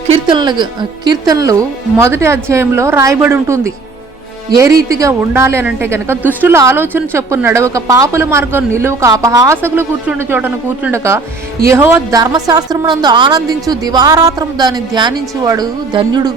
కీర్తనలు 1వ అధ్యాయంలో రాయబడి ఉంటుంది. ఏ రీతిగా ఉండాలి అని అంటే కనుక, దుష్టుల ఆలోచన చెప్పు నడవక, పాపుల మార్గం నిలువక, అపహాసకులు కూర్చుండి చోటను కూర్చుండక, యెహోవా ధర్మశాస్త్రమునందు ఆనందించు, దివారాత్రం దాన్ని ధ్యానించువాడు ధన్యుడు.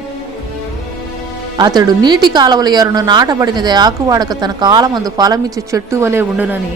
అతడు నీటి కాలవల ఎరును నాటబడినది, ఆకువాడక తన కాలమందు ఫలమిచ్చి చెట్టు వలె ఉండునని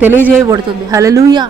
తెలియజేయబడుతుంది. హల్లెలూయా.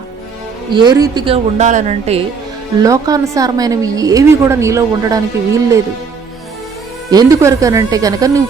ఏ రీతిగా ఉండాలనంటే, లోకానుసారమైనవి ఏవి కూడా నీలో ఉండడానికి వీల్లేదు. ఎందుకొరకనంటే కనుక నువ్వు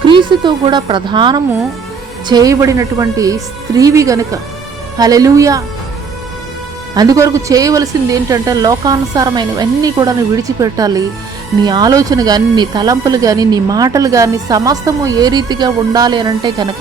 క్రీస్తుతో కూడా ప్రధానము చేయబడినటువంటి స్త్రీవి గనుక. హల్లెలూయా. అందుకొరకు చేయవలసింది ఏంటంటే, లోకానుసారమైనవన్నీ కూడా నువ్వు విడిచిపెట్టాలి. నీ ఆలోచన కానీ, నీ తలంపులు కానీ, నీ మాటలు కానీ సమస్తము ఏ రీతిగా ఉండాలి అనంటే కనుక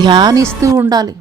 ధ్యానిస్తూ ఉండాలి.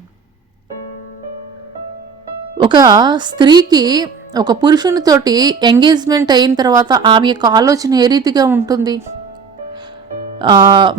ఒక స్త్రీకి ఒక పురుషునితోటి ఎంగేజ్మెంట్ అయిన తర్వాత ఆమె యొక్క ఆలోచన ఏ రీతిగా ఉంటుంది?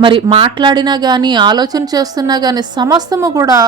మరి మాట్లాడినా కానీ, ఆలోచన చేస్తున్నా కానీ సమస్తము కూడా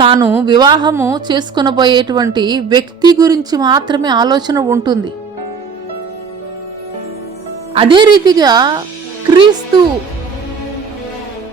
తాను వివాహము చేసుకునబోయేటువంటి వ్యక్తి గురించి మాత్రమే ఆలోచన ఉంటుంది. అదే రీతిగా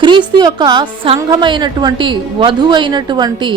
క్రీస్తు యొక్క సంఘమైనటువంటి, వధువైనటువంటి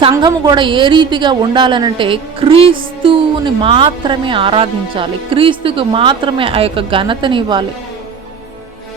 సంఘము కూడా ఏ రీతిగా ఉండాలనంటే, క్రీస్తుని మాత్రమే ఆరాధించాలి, క్రీస్తుకు మాత్రమే ఆ యొక్క ఘనతని ఇవ్వాలి,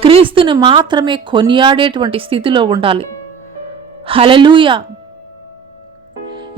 క్రీస్తుని మాత్రమే కొనియాడేటువంటి స్థితిలో ఉండాలి. హల్లెలూయా.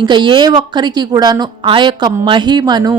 ఇంకా ఏ ఒక్కరికి కూడాను ఆ యొక్క మహిమను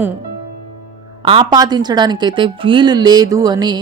ఆపాదించడానికైతే వీలు లేదు అని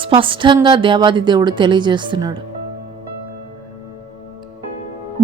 స్పష్టంగా దేవాది దేవుడు తెలియజేస్తున్నాడు.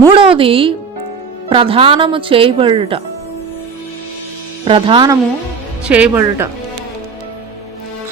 మూడవది, ప్రధానము చేయబడుట.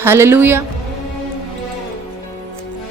హల్లెలూయా.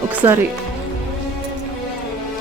ఒకసారి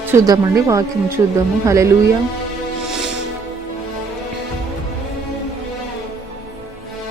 చూద్దామండి, వాక్యం చూద్దాము. హల్లెలూయా.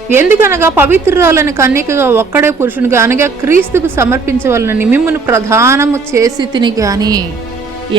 ఎందుకనగా పవిత్రురాలని కన్యకగా ఒక్కడే పురుషునిగా అనగా క్రీస్తుకు సమర్పించవలనని మిమ్మల్ని ప్రధానము చేసి తిని గాని.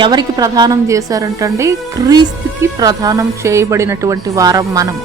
ఎవరికి ప్రధానం చేశారంటండి? క్రీస్తుకి ప్రధానం చేయబడినటువంటి వారం మనము.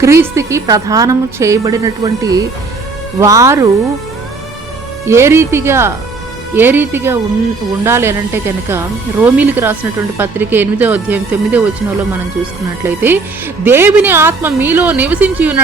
క్రీస్తుకి ప్రధానము చేయబడినటువంటి వారు ఏ రీతిగా ఉండాలి అనంటే కనుక రోమీలకు రాసినటువంటి పత్రిక 8వ అధ్యాయం 9వ వచనంలో మనం చూసుకున్నట్లయితే, దేవుని ఆత్మ మీలో నివసించి ఉన్న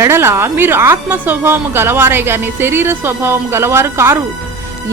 ఎడల మీరు ఆత్మ స్వభావము గలవారే గాని శరీర స్వభావం గలవారు కారు.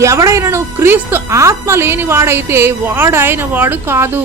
ఎవడైనను క్రీస్తు ఆత్మ లేనివాడైతే వాడైన వాడు కాదు.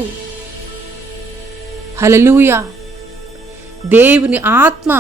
హల్లెలూయా. దేవుని ఆత్మ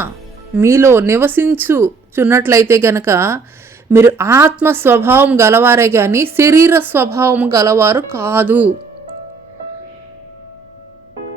మీలో నివసించుచున్నట్లయితే గనక మీరు ఆత్మ స్వభావం గలవారే కానీ శరీర స్వభావం గలవారు కాదు.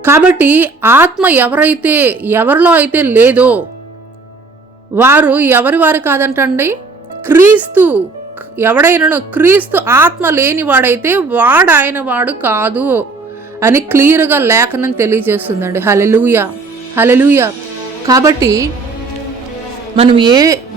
కాబట్టి ఆత్మ ఎవరిలో అయితే లేదో వారు ఎవరి వారు కాదంటండి? క్రీస్తు. ఎవడైనను క్రీస్తు ఆత్మ లేనివాడైతే వాడు వాడు కాదు అని క్లియర్గా లేఖనం తెలియజేస్తుందండి. హల్లెలూయా, హల్లెలూయా. కాబట్టి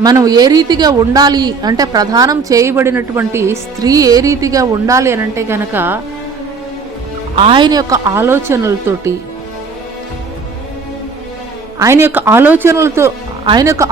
మనం ఏ రీతిగా ఉండాలి అంటే, ప్రధానం చేయబడినటువంటి స్త్రీ ఏ రీతిగా ఉండాలి అని అంటే గనక ఆయన యొక్క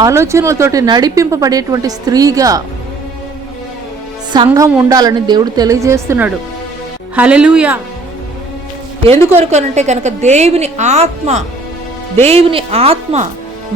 ఆలోచనలతోటి నడిపింపబడేటువంటి స్త్రీగా సంఘం ఉండాలని దేవుడు తెలియజేస్తున్నాడు. హల్లెలూయా. ఎందుకొరకు అనంటే కనుక దేవుని ఆత్మ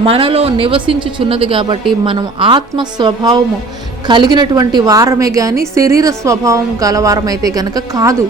మనలో నివసించుచున్నది కాబట్టి మనం ఆత్మ స్వభావము కలిగినటువంటి వారమే కానీ శరీర స్వభావం గలవారమైతే గనక కాదు.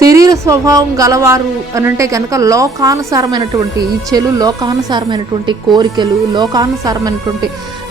శరీర స్వభావం గలవారు అనంటే కనుక లోకానుసారమైనటువంటి ఇచ్చెలు, లోకానుసారమైనటువంటి కోరికలు, లోకానుసారమైనటువంటి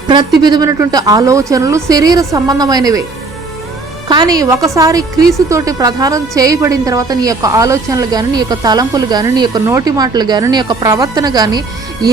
ప్రతి విధమైనటువంటి ఆలోచనలు శరీర సంబంధమైనవే. కానీ ఒకసారి క్రీస్తుతోటి ప్రధానం చేయబడిన తర్వాత నీ యొక్క ఆలోచనలు కానీ, నీ యొక్క తలంపులు కానీ, నీ యొక్క నోటి మాటలు కానీ, నీ యొక్క ప్రవర్తన కానీ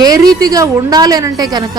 ఏ రీతిగా ఉండాలి అనంటే కనుక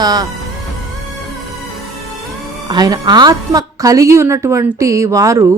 ఆయన ఆత్మ కలిగి ఉన్నటువంటి వారు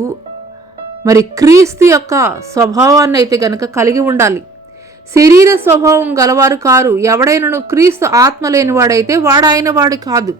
మరి క్రీస్తు యొక్క స్వభావాన్ని అయితే కనుక కలిగి ఉండాలి. శరీర స్వభావం గలవారు కారు. ఎవడైనను క్రీస్తు ఆత్మ లేనివాడైతే వాడు వాడు కాదు.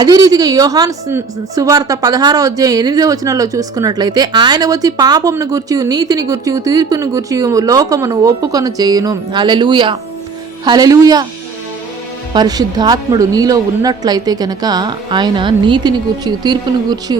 అదే రీతిగా యోహాను సువార్త 16వ అధ్యాయం 8వ వచనంలో చూసుకున్నట్లయితే, ఆయన వచ్చి పాపమును గూర్చి, నీతిని గూర్చి, తీర్పును గూర్చి లోకమును ఒప్పుకొని చేయును. హల్లెలూయా, హల్లెలూయా. పరిశుద్ధాత్ముడు నీలో ఉన్నట్లయితే కనుక ఆయన నీతిని గూర్చి, తీర్పును గూర్చి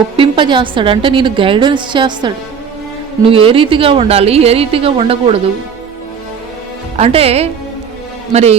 ఒప్పింపజేస్తాడు. అంటే నేను గైడెన్స్ చేస్తాడు. నువ్వు ఏ రీతిగా ఉండాలి, ఏ రీతిగా ఉండకూడదు. అంటే మరి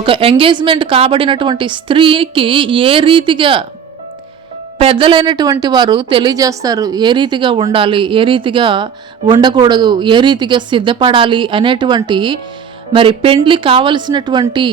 ఒక ఎంగేజ్మెంట్ కాబడినటువంటి స్త్రీకి ఏ రీతిగా పెద్దలైనటువంటి వారు తెలియజేస్తారు, ఏ రీతిగా ఉండాలి, ఏ రీతిగా ఉండకూడదు, ఏ రీతిగా సిద్ధపడాలి అనేటువంటి మరి పెండ్లి కావలసినటువంటి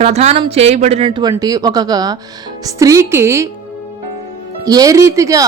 ప్రధానం చేయబడినటువంటి ఒక స్త్రీకి ఏ రీతిగా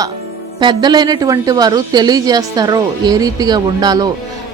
పెద్దలైనటువంటి వారు తెలియజేస్తారో, ఏ రీతిగా ఉండాలో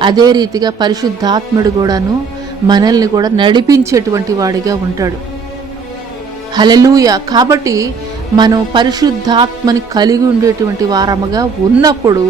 అదే రీతిగా పరిశుద్ధాత్ముడు కూడాను మనల్ని కూడా నడిపించేటువంటి వాడిగా ఉంటాడు. హల్లెలూయా. కాబట్టి మనం పరిశుద్ధాత్మని కలిగి ఉండేటువంటి వారముగా ఉన్నప్పుడు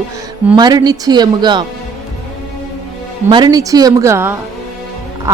మరి నిశ్చయముగా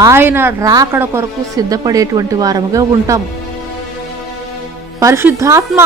ఆయన రాకడ కొరకు సిద్ధపడేటువంటి వారముగా ఉంటాం. పరిశుద్ధాత్మ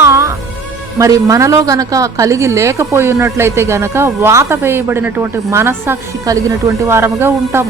మరి మనలో గనక కలిగి లేకపోయి ఉన్నట్లయితే గనక వాత వేయబడినటువంటి మనస్సాక్షి కలిగినటువంటి వారముగా ఉంటాం.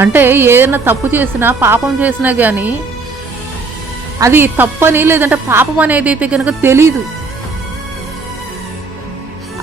అంటే ఏదైనా తప్పు చేసినా, పాపం చేసినా కానీ అది తప్పని లేదంటే పాపం అనేది అయితే కనుక తెలీదు.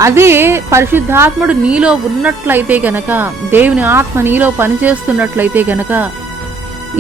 అదే పరిశుద్ధాత్ముడు నీలో ఉన్నట్లయితే గనక, దేవుని ఆత్మ నీలో పనిచేస్తున్నట్లయితే గనక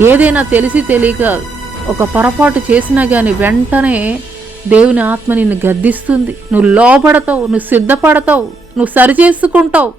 ఏదైనా తెలిసి తెలియక ఒక పొరపాటు చేసినా కానీ వెంటనే దేవుని ఆత్మ నిన్ను గద్దిస్తుంది. నువ్వు లోబడతావు, నువ్వు సిద్ధపడతావు, నువ్వు సరిచేసుకుంటావు.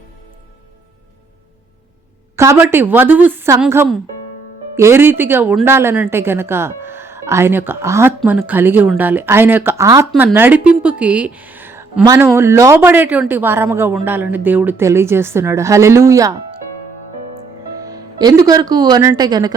కాబట్టి వధువు సంఘం ఏ రీతిగా ఉండాలనంటే గనక ఆయన యొక్క ఆత్మను కలిగి ఉండాలి. ఆయన యొక్క ఆత్మ నడిపింపుకి మనం లోబడేటువంటి వారముగా ఉండాలని దేవుడు తెలియజేస్తున్నాడు. హల్లెలూయా. ఎందుకొరకు అనంటే గనక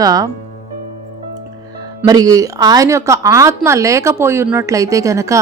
మరి ఆయన యొక్క ఆత్మ లేకపోయి ఉన్నట్లయితే గనక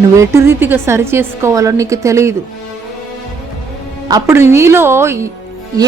నువ్వు ఎటు రీతిగా సరి చేసుకోవాలో నీకు తెలియదు. అప్పుడు నీలో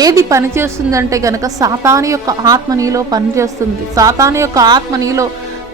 ఏది పనిచేస్తుందంటే కనుక సాతాను యొక్క ఆత్మ నీలో పనిచేస్తుంది. సాతాను యొక్క ఆత్మ నీలో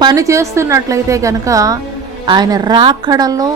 పనిచేస్తున్నట్లయితే కనుక ఆయన రాకడలో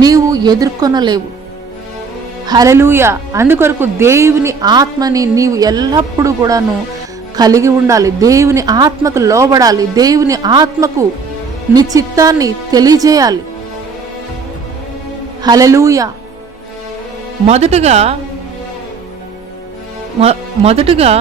నీవు ఎదుర్కొనలేవు. హల్లెలూయా. అందుకొరకు దేవుని ఆత్మని నీవు ఎల్లప్పుడూ కూడాను కలిగి ఉండాలి. దేవుని ఆత్మకు లోబడాలి. దేవుని ఆత్మకు నీ చిత్తాన్ని తెలియజేయాలి. హల్లెలూయా. మొదటగా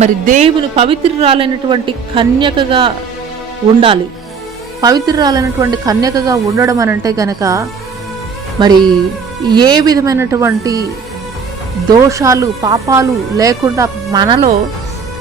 మరి దేవుని పవిత్రురాలైనటువంటి కన్యకగా ఉండాలి. పవిత్రురాలైనటువంటి కన్యకగా ఉండడం అని అంటే కనుక మరి ఏ విధమైనటువంటి దోషాలు పాపాలు లేకుండా మనలో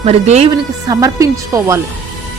మరి దేవునికి సమర్పించుకోవాలి.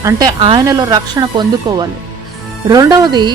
అంటే ఆయనలో రక్షణ పొందుకోవాలి. రెండవది,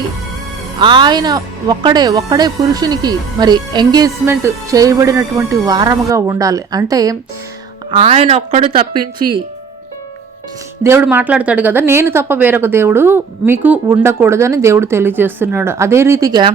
ఆయన ఒక్కడే పురుషునికి మరి ఎంగేజ్మెంట్ చేయబడినటువంటి వారముగా ఉండాలి. అంటే ఆయన ఒక్కడు తప్పించి దేవుడు మాట్లాడతాడు కదా, నేను తప్ప వేరొక దేవుడు మీకు ఉండకూడదని దేవుడు తెలియజేస్తున్నాడు. అదే రీతిగా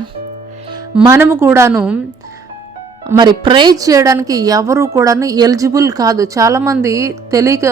మనము కూడాను మరి ప్రేజ్ చేయడానికి ఎవరు కూడాను ఎలిజిబుల్ కాదు. చాలామంది తెలియక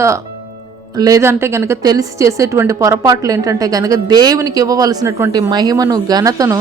లేదంటే కనుక తెలిసి చేసేటువంటి పొరపాట్లు ఏంటంటే కనుక దేవునికి ఇవ్వవలసినటువంటి మహిమను ఘనతను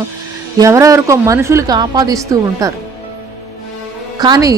ఎవరెవరికో మనుషులకు ఆపాదిస్తూ ఉంటారు. కానీ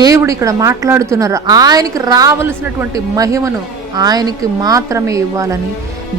దేవుడు ఇక్కడ మాట్లాడుతున్నారు, ఆయనకి రావలసినటువంటి మహిమను ఆయనకి మాత్రమే ఇవ్వాలని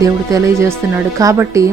దేవుడు తెలియజేస్తున్నాడు. కాబట్టి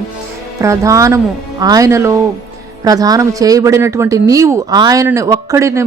ఆయనలో ప్రధానము చేయబడినటువంటి నీవు ఆయనను ఒక్కడిని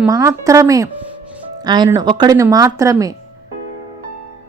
మాత్రమే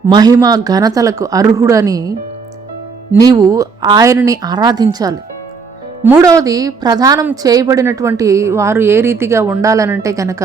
మహిమ ఘనతలకు అర్హుడని నీవు ఆయనని ఆరాధించాలి. మూడవది, ప్రధానం చేయబడినటువంటి వారు ఏ రీతిగా ఉండాలనంటే కనుక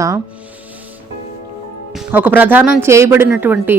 ఒక ప్రధానం చేయబడినటువంటి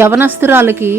యవనస్తురాలకి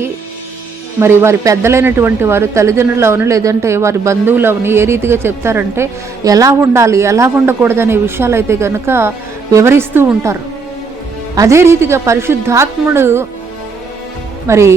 మరి వారి పెద్దలైనటువంటి వారు తల్లిదండ్రులు అవను లేదంటే వారి బంధువులు అవని ఏ రీతిగా చెప్తారంటే ఎలా ఉండాలి ఎలా ఉండకూడదనే విషయాలు అయితే కనుక వివరిస్తూ ఉంటారు. అదే రీతిగా పరిశుద్ధాత్ముడు మరి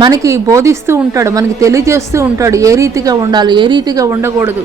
మనకి బోధిస్తూ ఉంటాడు, మనకి తెలియజేస్తూ ఉంటాడు ఏ రీతిగా ఉండాలి, ఏ రీతిగా ఉండకూడదు,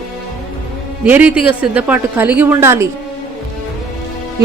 ఏ రీతిగా సిద్ధపాటు కలిగి ఉండాలి.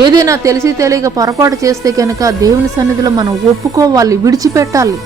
ఏదైనా తెలిసి తెలియక పొరపాటు చేస్తే కనుక దేవుని సన్నిధిలో మనం ఒప్పుకోవాలి, విడిచిపెట్టాలి.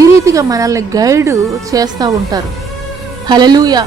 ఈ రీతిగా మనల్ని గైడ్ చేస్తూ ఉంటారు. హల్లెలూయా.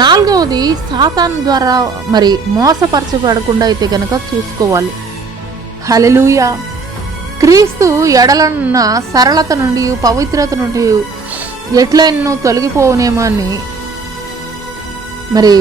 నాలుగవది, సాతాను ద్వారా మరి మోసపరచబడకుండా అయితే కనుక చూసుకోవాలి. హల్లెలూయా. క్రీస్తు ఎడలన్న సరళత నుండి పవిత్రత నుండి ఎట్లయినను తొలగిపోవునేమో అని మరి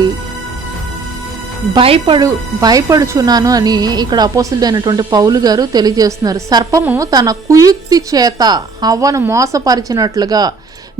భయపడుచున్నాను అని ఇక్కడ అపోస్తలుడైనటువంటి పౌలు గారు తెలియజేస్తున్నారు. సర్పము తన కుయుక్తి చేత హవ్వను మోసపరిచినట్లుగా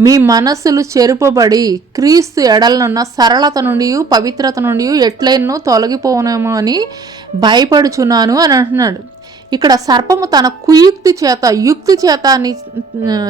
మీ మనస్సులు చెరుపబడి క్రీస్తు ఎడలనున్న సరళత నుండి పవిత్రత నుండి ఎట్లయినను తొలగిపోవునేమో అని భయపడుచున్నాను అని అంటున్నాడు. ఇక్కడ సర్పము తన కుయుక్తి చేత, యుక్తి చేత అని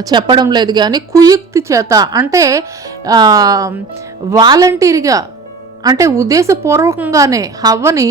చెప్పడం లేదు కానీ కుయుక్తి చేత అంటే వాలంటీర్గా అంటే ఉద్దేశపూర్వకంగానే హవ్వని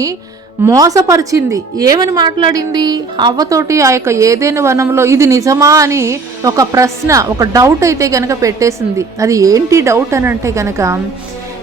మోసపరిచింది. ఏమని మాట్లాడింది? హవ్వతోటి ఆ యొక్క ఏదైనా వనంలో ఇది నిజమా అని ఒక ప్రశ్న, ఒక డౌట్ అయితే కనుక పెట్టేసింది. అది ఏంటి డౌట్ అని అంటే కనుక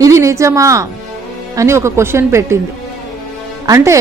ఇది నిజమా అని ఒక క్వశ్చన్ పెట్టింది. అంటే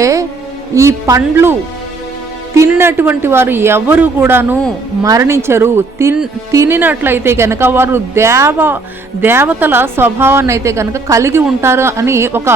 ఈ పండ్లు తినినటువంటి వారు ఎవరు కూడాను మరణించరు, తినినట్లయితే కనుక వారు దేవతల స్వభావాన్ని అయితే కనుక కలిగి ఉంటారు అని ఒక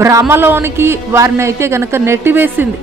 భ్రమలోనికి వారిని అయితే కనుక నెట్టివేసింది.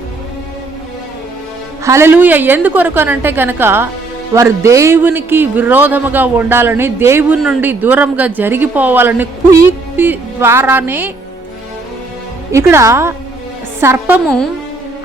హల్లెలూయా. ఎందుకొరకు అనంటే కనుక వారు దేవునికి విరోధముగా ఉండాలని, దేవుని నుండి దూరంగా జరిగిపోవాలని కుయుక్తి ద్వారానే ఇక్కడ సర్పము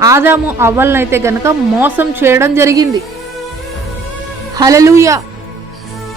ఆదాము అవ్వలనైతే గనక మోసం చేయడం జరిగింది. హల్లెలూయా.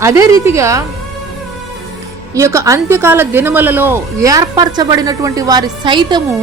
అదే రీతిగా ఈ యొక్క అంత్యకాల దినములలో ఏర్పరచబడినటువంటి వారి సైతము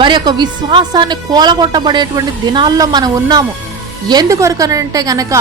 వారి యొక్క విశ్వాసాన్ని కూలగొట్టబడేటువంటి దినాల్లో మనం ఉన్నాము. ఎందుకొరకనంటే గనక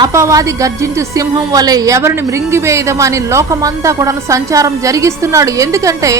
అపవాది గర్జించు సింహం వలె ఎవరిని మృంగివేయదమని లోకమంతా కూడా సంచారం జరిగిస్తున్నాడు. ఎందుకంటే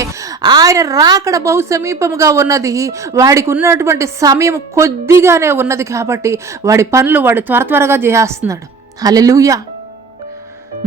ఆయన రాకడ బహు సమీపముగా ఉన్నది, వాడికి ఉన్నటువంటి సమయం కొద్దిగానే ఉన్నది కాబట్టి వాడి పనులు వాడు త్వరగా చేస్తున్నాడు. హల్లెలూయా.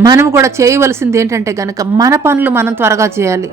మనం కూడా చేయవలసింది ఏంటంటే కనుక మన పనులు మనం త్వరగా చేయాలి.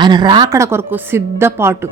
ఆయన రాకడ కొరకు సిద్ధపాటు.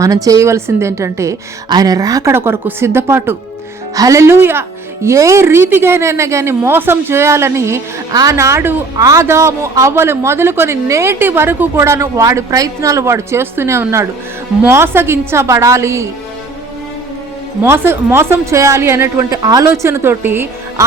మనం చేయవలసింది ఏంటంటే ఆయన రాకడ కొరకు సిద్ధపాటు. హల్లెలూయా. ఏ రీతిగానైనా కానీ మోసం చేయాలని ఆనాడు ఆదాము అవ్వలు మొదలుకొని నేటి వరకు కూడాను వాడి ప్రయత్నాలు వాడు చేస్తూనే ఉన్నాడు. మోసగించబడాలి, మోసం చేయాలి అనేటువంటి ఆలోచనతోటి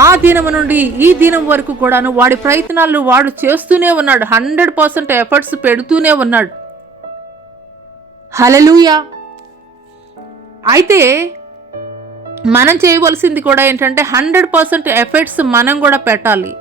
ఆ దినం నుండి ఈ దినం వరకు కూడాను వాడి ప్రయత్నాలు వాడు చేస్తూనే ఉన్నాడు. 100% ఎఫర్ట్స్ పెడుతూనే ఉన్నాడు. హల్లెలూయా. అయితే మనం చేయవలసింది కూడా ఏంటంటే 100% ఎఫర్ట్స్ మనం కూడా పెట్టాలి.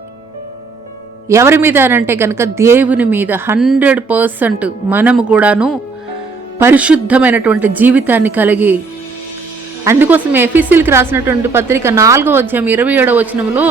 ఎవరి మీద అంటే కనుక దేవుని మీద 100% మనము కూడాను పరిశుద్ధమైనటువంటి జీవితాన్ని కలిగి. అందుకోసం ఎఫెసీయులకు రాసినటువంటి పత్రిక 4వ అధ్యాయం 27వ వచనంలో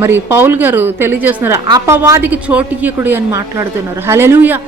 మరి పౌలు గారు తెలియజేస్తున్నారు, అపవాదికి చోటియకుడి అని మాట్లాడుతున్నారు. హల్లెలూయా.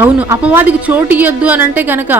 అవును, అపవాదికి చోటు ఇయ్యొద్దు అని అంటే కనుక,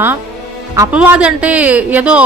అపవాది అంటే ఏదో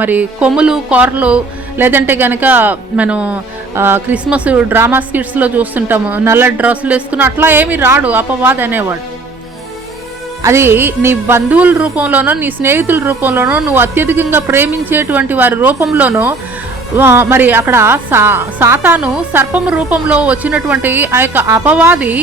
మరి కొమ్ములు కోరలు, లేదంటే కనుక మనం క్రిస్మస్ డ్రామా స్కిట్స్లో చూస్తుంటాము, నల్ల డ్రెస్సులు వేసుకుని అట్లా ఏమీ రాడు అపవాది అనేవాడు. అది నీ బంధువుల రూపంలోనో, నీ స్నేహితుల రూపంలోనో, నువ్వు అత్యధికంగా ప్రేమించేటువంటి వారి రూపంలోనో, మరి అక్కడ సాతాను సర్పము రూపంలో వచ్చినటువంటి ఆ యొక్క అపవాది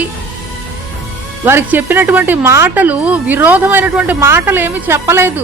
వారికి చెప్పినటువంటి మాటలు విరోధమైనటువంటి మాటలు ఏమి చెప్పలేదు.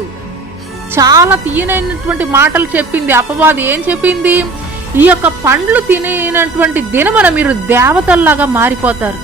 చాలా తీయనైనటువంటి మాటలు చెప్పింది అపవాది. ఏం చెప్పింది? ఈ యొక్క పండ్లు తినేటువంటి దినమున మీరు దేవతల్లాగా మారిపోతారు.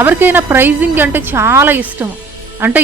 ఎవరికైనా ప్రైజింగ్ అంటే చాలా ఇష్టం. అంటే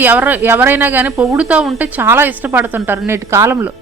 ఎవరైనా కానీ పొగుడుతూ ఉంటే చాలా ఇష్టపడుతుంటారు నేటి కాలంలో.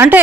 అంటే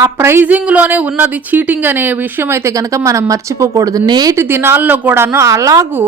ఆ ప్రైజింగ్లోనే ఉన్నది చీటింగ్ అనే విషయం అయితే కనుక మనం మర్చిపోకూడదు. నేటి దినాల్లో కూడాను అలాగూ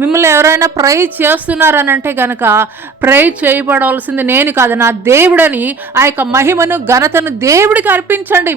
మిమ్మల్ని ఎవరైనా ప్రైజ్ చేస్తున్నారని అంటే కనుక ప్రైజ్ చేయబడవలసింది నేను కాదు, నా దేవుడని ఆ యొక్క మహిమను ఘనతను దేవుడికి అర్పించండి.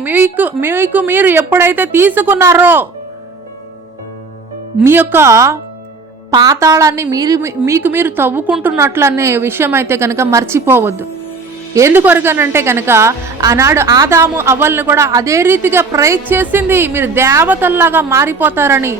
మీకు మీరు ఎప్పుడైతే తీసుకున్నారో మీ యొక్క పాతాళాన్ని మీకు మీరు తవ్వుకుంటున్నట్లు అనే విషయం అయితే కనుక మర్చిపోవద్దు. ఎందుకొరకనంటే కనుక ఆనాడు ఆదాము అవ్వల్ని కూడా అదే రీతిగా ప్రైజ్ చేసింది, మీరు దేవతల్లాగా మారిపోతారని.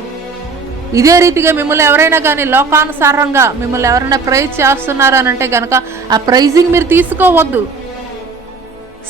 ఇదే రీతిగా మిమ్మల్ని ఎవరైనా కానీ లోకానుసారంగా మిమ్మల్ని ఎవరైనా ప్రైజ్ చేస్తున్నారనంటే కనుక ఆ ప్రైజింగ్ మీరు తీసుకోవద్దు.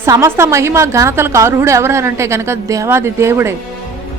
సమస్త మహిమ ఘనతలకు అర్హుడు ఎవరనంటే కనుక దేవాది దేవుడే.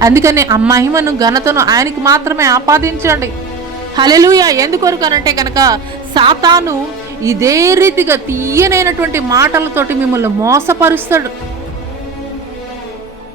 అందుకని ఆ మహిమను ఘనతను ఆయనకి మాత్రమే ఆపాదించండి. హల్లెలూయా. ఎందుకొరకనంటే కనుక సాతాను ఇదే రీతిగా తీయనైనటువంటి మాటలతోటి మిమ్మల్ని మోసపరుస్తాడు.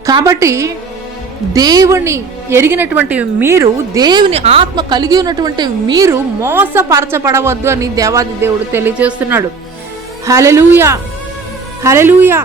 కాబట్టి దేవుని ఎరిగినటువంటి మీరు, దేవుని ఆత్మ కలిగి ఉన్నటువంటి మీరు మోసపరచబడవద్దు అని దేవాది దేవుడు తెలియజేస్తున్నాడు. హల్లెలూయా, హల్లెలూయా.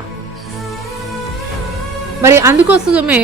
మరి అందుకోసమే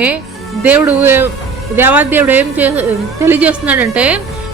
దేవాది దేవుడు ఏం తెలియజేస్తున్నాడంటే,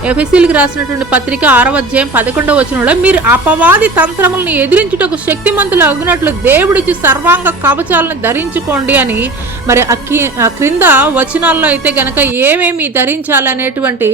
ఎఫెసీయులకు రాసినటువంటి పత్రిక 6వ అధ్యాయం 11వ వచనంలో, మీరు అపవాది తంత్రములను ఎదిరించుటకు శక్తిమంతులు అగునట్లు దేవుడిచ్చి సర్వాంగ కవచాలను ధరించుకోండి అని మరి ఆ క్రింద వచనాల్లో అయితే కనుక ఏమేమి ధరించాలనేటువంటి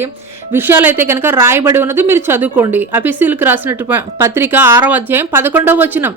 విషయాలు అయితే కనుక రాయబడి ఉన్నది. మీరు చదువుకోండి. ఎఫెసీయులకు రాసినటువంటి పత్రిక 6వ అధ్యాయం 11వ వచనం.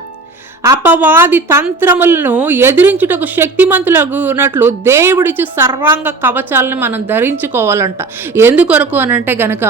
అపవాది తంత్రములను ఎదిరించుటకు శక్తిమంతులగునట్లు దేవుడిచ్చి సర్వాంగ కవచాలను మనం ధరించుకోవాలంట. ఎందుకొరకు అని అంటే గనక,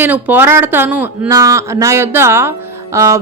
నేను పోరాడతాను, నా యొద్ద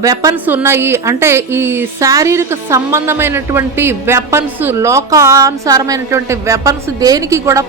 వెపన్స్ ఉన్నాయి అంటే ఈ శారీరక సంబంధమైనటువంటి వెపన్స్, లోకానుసారమైనటువంటి వెపన్స్ దేనికి కూడా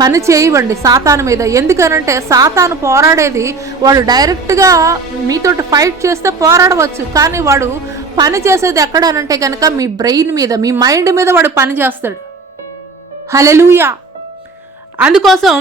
పని చేయవండి సాతాను మీద. ఎందుకనంటే సాతాను పోరాడేది, వాడు డైరెక్ట్గా మీతోటి ఫైట్ చేస్తే పోరాడవచ్చు, కానీ వాడు పని చేసేది ఎక్కడ అనంటే కనుక మీ బ్రెయిన్ మీద, మీ మైండ్ మీద వాడు పని చేస్తాడు. హల్లెలూయా. అందుకోసం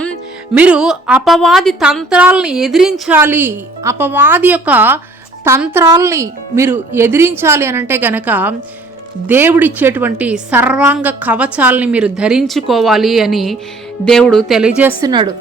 మీరు అపవాది తంత్రాలని ఎదిరించాలి. అపవాది యొక్క తంత్రాలని మీరు ఎదిరించాలి అనంటే కనుక దేవుడిచ్చేటువంటి సర్వాంగ కవచాలని మీరు ధరించుకోవాలి అని దేవుడు తెలియజేస్తున్నాడు.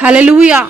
హల్లెలూయా.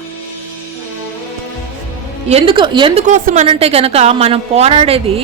ఎందుకోసం అనంటే కనుక మనం పోరాడేది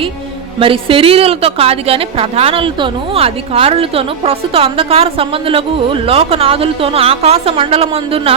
మరి శరీరాలతో కాదు కానీ ప్రధానులతోనూ, అధికారులతోనూ, ప్రస్తుత అంధకార సంబంధులకు, లోకనాథులతోనూ, ఆకాశ మండలమందున్న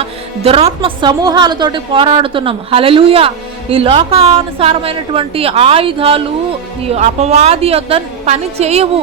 దురాత్మ సమూహాలతోటి పోరాడుతున్నాం. హల్లెలూయా. ఈ లోకానుసారమైనటువంటి ఆయుధాలు ఈ అపవాది యొద్ద పని చేయవు.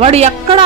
వాడు ఎక్కడ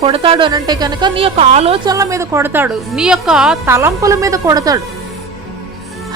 కొడతాడు అనంటే కనుక నీ యొక్క ఆలోచనల మీద కొడతాడు, నీ యొక్క తలంపుల మీద కొడతాడు.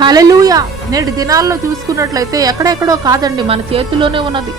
హల్లెలూయా. నేటి దినాల్లో చూసుకున్నట్లయితే ఎక్కడెక్కడో కాదండి, మన చేతిలోనే ఉన్నది.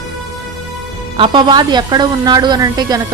అపవాది ఎక్కడ ఉన్నాడు అని అంటే గనక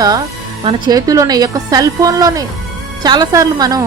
మన చేతిలోనే, ఈ యొక్క సెల్ ఫోన్లోనే. చాలాసార్లు మనం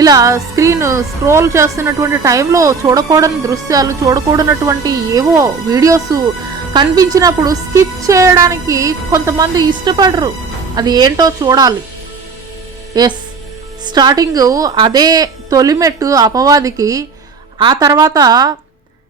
ఇలా స్క్రీన్ స్క్రోల్ చేస్తున్నటువంటి టైంలో చూడకూడని దృశ్యాలు, చూడకూడనటువంటి ఏవో వీడియోస్ కనిపించినప్పుడు స్కిప్ చేయడానికి కొంతమంది ఇష్టపడరు. అది ఏంటో చూడాలి. ఎస్, స్టార్టింగ్ అదే తొలిమెట్టు అపవాదికి, ఆ తర్వాత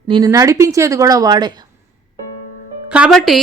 నేను నడిపించేది కూడా వాడే. కాబట్టి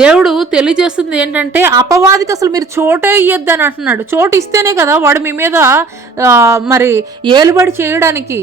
దేవుడు తెలియజేస్తుంది ఏంటంటే, అపవాదికి అసలు మీరు చోటే ఇయ్యద్దు అని అంటున్నాడు. చోటు ఇస్తేనే కదా వాడు మీ మీద మరి ఏలుబడి చేయడానికి.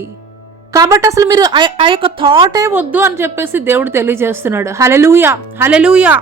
కాబట్టి అసలు మీరు ఆ యొక్క థాటే వద్దు అని చెప్పేసి దేవుడు తెలియజేస్తున్నాడు. హల్లెలూయా, హల్లెలూయా.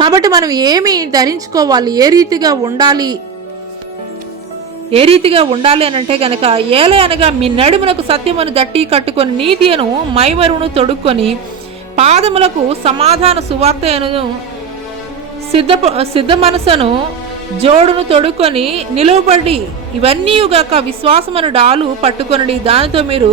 కాబట్టి మనం ఏమి ధరించుకోవాలి, ఏ రీతిగా ఉండాలి అని అంటే కనుక, ఏలే అనగా మీ నడుమునకు సత్యమును గట్టి కట్టుకొని, నీతియను మైమరును తొడుక్కొని, పాదములకు సమాధాన సువార్త అయినను సిద్ధ మనసును జోడును తొడుక్కొని నిలువబడి, ఇవన్నీ గాక విశ్వాసమును డాలు పట్టుకొనడి, దానితో మీరు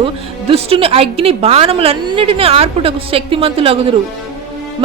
దుష్టుని అగ్ని బాణములన్నిటినీ ఆర్పుటకు శక్తిమంతులగుదురు.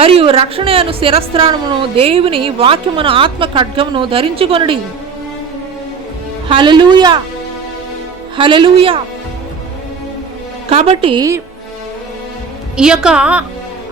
మరియు రక్షణ అను శిరస్త్రాణమును, దేవుని వాక్యమును, ఆత్మ ఖడ్గమును ధరించుకొనడి. హల్లెలూయా, హల్లెలూయా. కాబట్టి ఈ యొక్క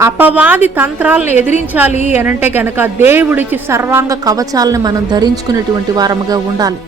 అపవాది తంత్రాలను ఎదిరించాలి అనంటే కనుక దేవుడికి సర్వాంగ కవచాలను మనం ధరించుకునేటువంటి వారముగా ఉండాలి.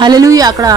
హల్లెలూయా. అక్కడ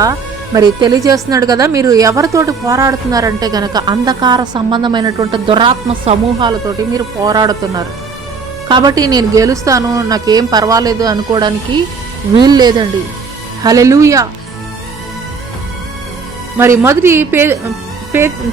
మరి తెలియజేస్తున్నాడు కదా, మీరు ఎవరితోటి పోరాడుతున్నారంటే కనుక అంధకార సంబంధమైనటువంటి దురాత్మ సమూహాలతోటి మీరు పోరాడుతున్నారు. కాబట్టి నేను గెలుస్తాను, నాకేం పర్వాలేదు అనుకోవడానికి వీలు లేదండి. హల్లెలూయా. మరి మొదటి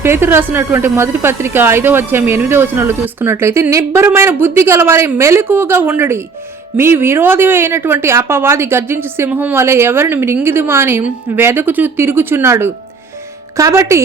పేతురు రాసినటువంటి మొదటి పత్రిక 5వ అధ్యాయం 8వ వచనంలో చూసుకున్నట్లయితే, నిబ్బరమైన బుద్ధి గలవారే మెలకువగా ఉండడి, మీ విరోధి అయినటువంటి అపవాది గర్జించు సింహం వలె ఎవరిని మృంగిదుమా అని వెదకుచూ తిరుగుచున్నాడు. కాబట్టి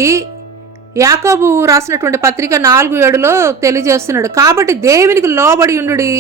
యాకోబు రాసినటువంటి పత్రిక 4:7లో తెలియజేస్తున్నాడు, కాబట్టి దేవునికి లోబడి ఉండుడి,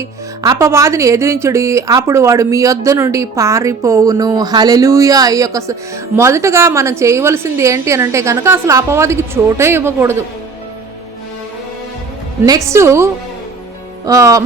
అపవాదిని ఎదిరించుడి, అప్పుడు వాడు మీ యొద్ద నుండి పారిపోవును. హల్లెలూయా. ఈ యొక్క మొదటగా మనం చేయవలసింది ఏంటి అని అంటే కనుక అసలు అపవాదికి చోటే ఇవ్వకూడదు. నెక్స్ట్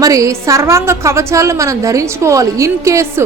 మరి సర్వాంగ కవచాలను మనం ధరించుకోవాలి. ఇన్ కేసు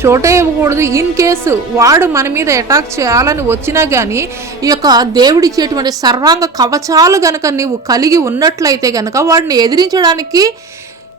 చోటే ఇవ్వకూడదు. ఇన్ కేసు వాడు మన మీద అటాక్ చేయాలని వచ్చినా కానీ ఈ యొక్క దేవుడిచ్చేటువంటి సర్వాంగ కవచాలు గనక నీవు కలిగి ఉన్నట్లయితే గనక వాడిని ఎదిరించడానికి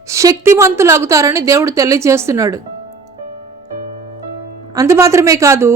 శక్తివంతులు అవుతారని దేవుడు తెలియజేస్తున్నాడు. అంత మాత్రమే కాదు,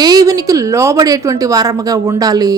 దేవునికి లోబడేటువంటి వారముగా ఉండాలి,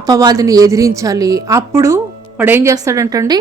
అపవాదిని ఎదిరించాలి. అప్పుడు వాడు ఏం చేస్తాడంటండి,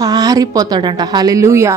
పారిపోతాడంట. హల్లెలూయా,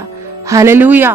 హల్లెలూయా.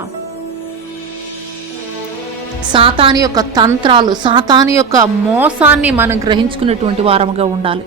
సాతాను యొక్క తంత్రాలు, సాతాను యొక్క మోసాన్ని మనం గ్రహించుకునేటువంటి వారముగా ఉండాలి.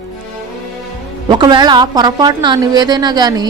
ఒకవేళ పొరపాటున నువ్వేదైనా కానీ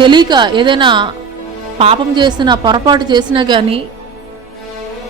తెలియక ఏదైనా పాపం చేసినా, పొరపాటు చేసినా కానీ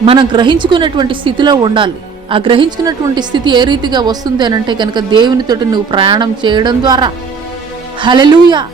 మనం గ్రహించుకునేటువంటి స్థితిలో ఉండాలి. ఆ గ్రహించుకున్నటువంటి స్థితి ఏ రీతిగా వస్తుంది అని అంటే కనుక దేవునితోటి నువ్వు ప్రయాణం చేయడం ద్వారా. హల్లెలూయా,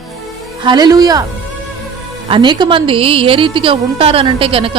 హల్లెలూయా. అనేక మంది ఏ రీతిగా ఉంటారనంటే కనుక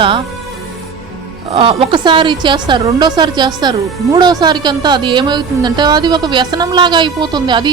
ఒకసారి చేస్తారు, రెండోసారి చేస్తారు, మూడోసారికంతా అది ఏమవుతుందంటే అది ఒక వ్యసనంలాగా అయిపోతుంది. అది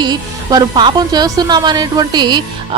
వారు పాపం చేస్తున్నామనేటువంటి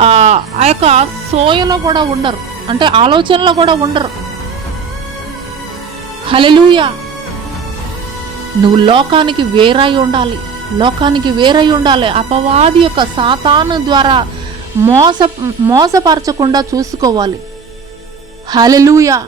ఆ యొక్క సోయలో కూడా ఉండరు, అంటే ఆలోచనలో కూడా ఉండరు. హల్లెలూయా. నువ్వు లోకానికి వేరై ఉండాలి, లోకానికి వేరై ఉండాలి. అపవాది యొక్క సాతాను ద్వారా మోసపరచకుండా చూసుకోవాలి. హల్లెలూయా.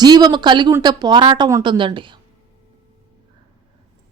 జీవము కలిగి ఉంటే పోరాటం ఉంటుందండి.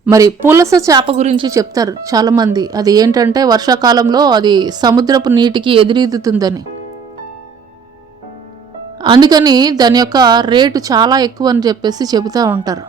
మరి పులస చేప గురించి చెప్తారు చాలామంది. అది ఏంటంటే వర్షాకాలంలో అది సముద్రపు నీటికి ఎదురీదుతుందని, అందుకని దాని యొక్క రేటు చాలా ఎక్కువ అని చెప్పేసి చెబుతూ ఉంటారు.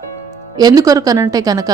ఎందుకొరకనంటే కనుక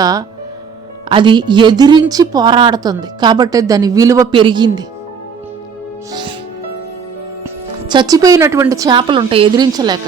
అది ఎదిరించి పోరాడుతుంది కాబట్టి దాని విలువ పెరిగింది. చచ్చిపోయినటువంటి చేపలు ఉంటాయి, ఎదిరించలేక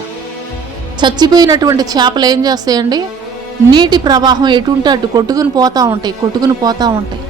చచ్చిపోయినటువంటి చేపలు ఏం చేస్తాయండి, నీటి ప్రవాహం ఎటుంటే అటు కొట్టుకుని పోతూ ఉంటాయి.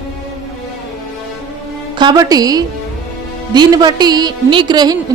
కాబట్టి దీన్ని బట్టి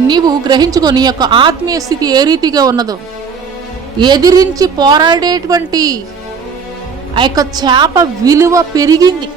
నీవు గ్రహించుకొని యొక్క ఆత్మీయ స్థితి ఏ రీతిగా ఉన్నదో, ఎదిరించి పోరాడేటువంటి ఆ యొక్క చేప విలువ పెరిగింది.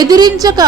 ఎదిరించక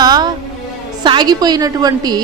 సాగిపోయినటువంటి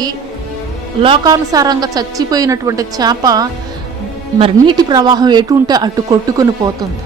లోకానుసారంగా చచ్చిపోయినటువంటి చేప మరి నీటి ప్రవాహం ఎటు ఉంటే అటు కొట్టుకుని పోతుంది.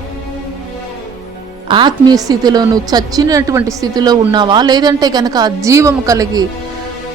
ఆత్మీయ స్థితిలో నువ్వు చచ్చినటువంటి స్థితిలో ఉన్నావా, లేదంటే కనుక జీవం కలిగి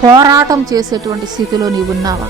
పోరాటం చేసేటువంటి స్థితిలో నీవు ఉన్నావా?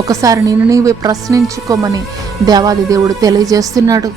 ఒకసారి నేను నీవే ప్రశ్నించుకోమని దేవాది దేవుడు తెలియజేస్తున్నాడు.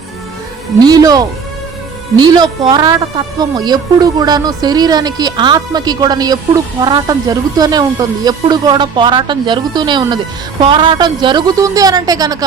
నీలో పోరాట తత్వము ఎప్పుడు కూడాను, శరీరానికి ఆత్మకి కూడా ఎప్పుడు పోరాటం జరుగుతూనే ఉంటుంది. ఎప్పుడు కూడా పోరాటం జరుగుతూనే ఉన్నది. పోరాటం జరుగుతుంది అని అంటే కనుక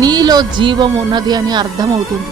నీలో జీవం ఉన్నది అని అర్థమవుతుంది.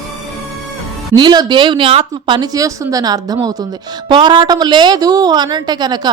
నీలో దేవుని ఆత్మ పని చేస్తుందని అర్థమవుతుంది. పోరాటం లేదు అనంటే కనుక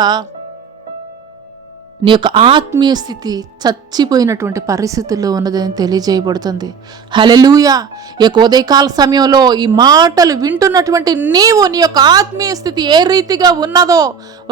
నీ యొక్క ఆత్మీయ స్థితి చచ్చిపోయినటువంటి పరిస్థితుల్లో ఉన్నదని తెలియజేయబడుతుంది. హల్లెలూయా. ఈ ఉదయకాల సమయంలో ఈ మాటలు వింటున్నటువంటి నీవు నీ యొక్క ఆత్మీయ స్థితి ఏ రీతిగా ఉన్నదో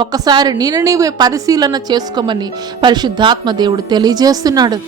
ఒక్కసారి నీవే పరిశీలన చేసుకోమని పరిశుద్ధాత్మ దేవుడు తెలియజేస్తున్నాడు.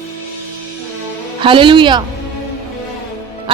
హల్లెలూయా.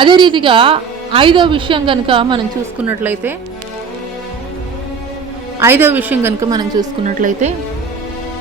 అదే రీతిగా 5వ విషయం కనుక మనం చూసుకున్నట్లయితే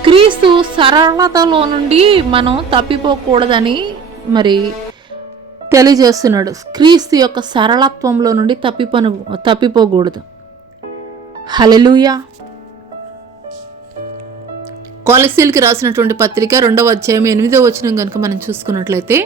క్రీస్తు సరళతలో నుండి మనం తప్పిపోకూడదని మరి తెలియజేస్తున్నాడు. క్రీస్తు యొక్క సరళత్వంలో నుండి తప్పిపోకూడదు. హల్లెలూయా. కొలస్సీయులకు రాసినటువంటి పత్రిక 2వ అధ్యాయం 8వ వచనం కనుక మనం చూసుకున్నట్లయితే,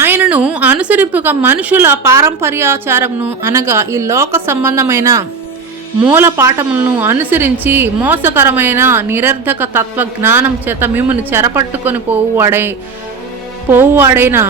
ఆయనను అనుసరింపక మనుషుల పారంపర్యాచారమును అనగా ఈ లోక సంబంధమైన మూల పాఠములను అనుసరించి మోసకరమైన నిరర్ధక తత్వ జ్ఞానం చేత మిమ్మల్ని చెరపట్టుకొని పోవువాడైనా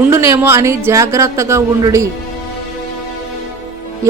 ఉండునేమో అని జాగ్రత్తగా ఉండుడి.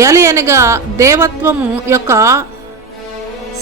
ఏలయనగా దేవత్వము యొక్క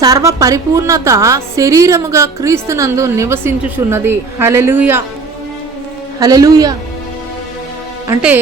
సర్వ పరిపూర్ణత శరీరముగా క్రీస్తునందు నివసించుచున్నది. హల్లెలూయా. హల్లెలూయా. అంటే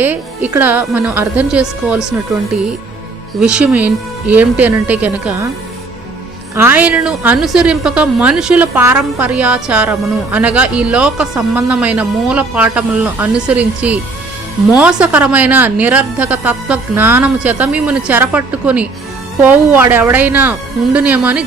ఇక్కడ మనం అర్థం చేసుకోవాల్సినటువంటి విషయం ఏమిటి అనంటే కనుక, ఆయనను అనుసరింపక మనుషుల పారంపర్యాచారమును అనగా ఈ లోక సంబంధమైన మూల పాఠములను అనుసరించి మోసకరమైన నిరర్ధక తత్వ జ్ఞానము చేత మిమ్మల్ని చెరపట్టుకొని పోవువాడు ఎవడైనా ఉండునేమో అని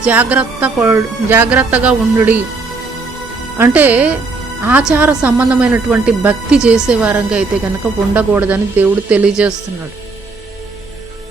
జాగ్రత్తగా ఉండుడి. అంటే ఆచార సంబంధమైనటువంటి భక్తి చేసేవారంగా అయితే కనుక ఉండకూడదని దేవుడు తెలియజేస్తున్నాడు.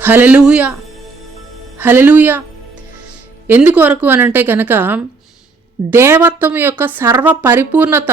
హల్లెలూయా. హల్లెలూయా. ఎందుకొరకు అనంటే కనుక దేవత్వం యొక్క సర్వ పరిపూర్ణత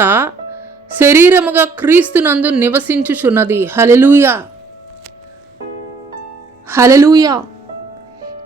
శరీరముగా క్రీస్తునందు నివసించుచున్నది. హల్లెలూయా. హల్లెలూయా.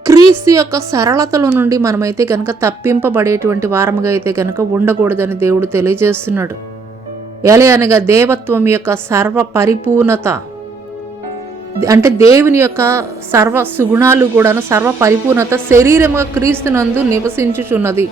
క్రీస్తు యొక్క సరళతల నుండి మనమైతే కనుక తప్పింపబడేటువంటి వారముగా అయితే కనుక ఉండకూడదని దేవుడు తెలియజేస్తున్నాడు. ఎలా అనగా దేవత్వం యొక్క సర్వ పరిపూర్ణత అంటే దేవుని యొక్క సర్వ సుగుణాలు కూడాను సర్వ పరిపూర్ణత శరీరముగా క్రీస్తునందు నివసించుచున్నది.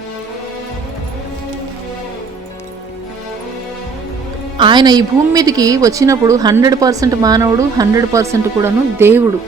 ఆయన ఈ భూమి మీదకి వచ్చినప్పుడు 100% మానవుడు, 100% కూడాను దేవుడు.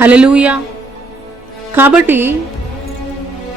హల్లెలూయా. కాబట్టి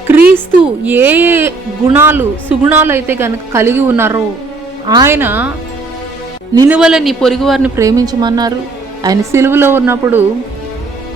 క్రీస్తు ఏ సుగుణాలు అయితే కనుక కలిగి ఉన్నారో, ఆయన నిన్నువలె నీ పొరుగువారిని ప్రేమించమన్నారు. ఆయన సిలువలో ఉన్నప్పుడు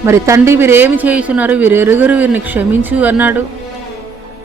మరి తండ్రి వీరేమి చేయుచున్నారు, వీరెరుగరు, వీరిని క్షమించు అన్నాడు.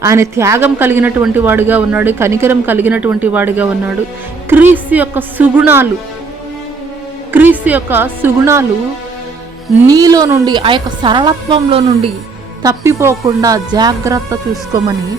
ఆయన త్యాగం కలిగినటువంటి వాడుగా ఉన్నాడు, కనికరం కలిగినటువంటి వాడుగా ఉన్నాడు. క్రీస్తు యొక్క సుగుణాలు నీలో నుండి ఆ యొక్క సరళత్వంలో నుండి తప్పిపోకుండా జాగ్రత్త చూసుకోమని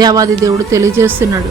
దేవాది దేవుడు తెలియజేస్తున్నాడు.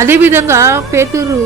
అదేవిధంగా పేతురు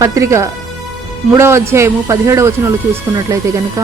పత్రిక 3వ అధ్యాయము 17వ వచనంలో చూసుకున్నట్లయితే కనుక,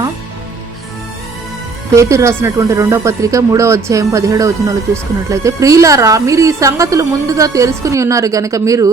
పేతురు రాసినటువంటి 2వ పత్రిక 3వ అధ్యాయం 17వ వచనంలో చూసుకున్నట్లయితే, ప్రియులారా, మీరు ఈ సంగతులు ముందుగా తెలుసుకుని ఉన్నారు గనుక మీరు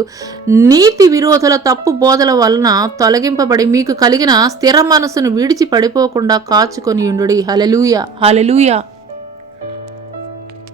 నీతి విరోధుల తప్పు బోధల వలన తొలగింపబడి మీకు కలిగిన స్థిర మనసును విడిచి పడిపోకుండా కాచుకొని ఉండుడి. హల్లెలూయా. హల్లెలూయా.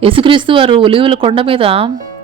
యేసుక్రీస్తు వారు ఒలీవల కొండ మీద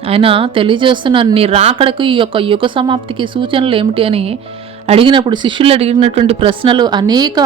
ఆయన తెలియజేస్తున్నారు, నీ రాకడకు ఈ యొక్క యుగ సమాప్తికి సూచనలు ఏమిటి అని అడిగినప్పుడు శిష్యులు అడిగినటువంటి ప్రశ్నలు అనేక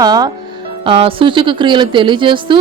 సూచక క్రియలు తెలియజేస్తూ,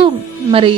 మరి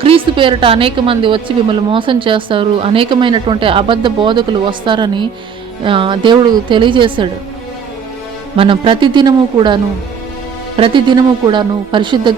క్రీస్తు పేరిట అనేక మంది వచ్చి మిమ్మల్ని మోసం చేస్తారు, అనేకమైనటువంటి అబద్ధ బోధకులు వస్తారని దేవుడు తెలియజేశాడు. మనం ప్రతిదినము కూడాను ప్రతిదినము కూడాను పరిశుద్ధ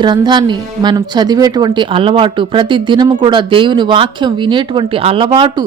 గ్రంథాన్ని మనం చదివేటువంటి అలవాటు, ప్రతి దినము కూడా దేవుని వాక్యం వినేటువంటి అలవాటు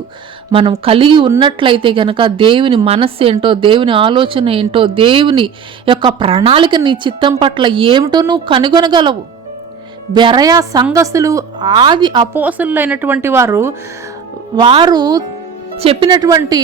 మనం కలిగి ఉన్నట్లయితే గనక దేవుని మనస్సు ఏంటో, దేవుని ఆలోచన ఏంటో, దేవుని యొక్క ప్రణాళిక నీ చిత్తం పట్ల ఏమిటో నువ్వు కనుగొనగలవు. బెరయా సంఘస్థులు ఆది అపోస్తలులైనటువంటి వారు చెప్పినటువంటి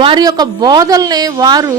వారి యొక్క బోధల్ని వారు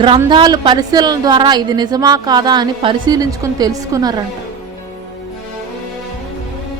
గ్రంథాలు పరిశీలన ద్వారా ఇది నిజమా కాదా అని పరిశీలించుకుని తెలుసుకున్నారంట.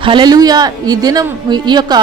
హల్లెలూయా. ఈ యొక్క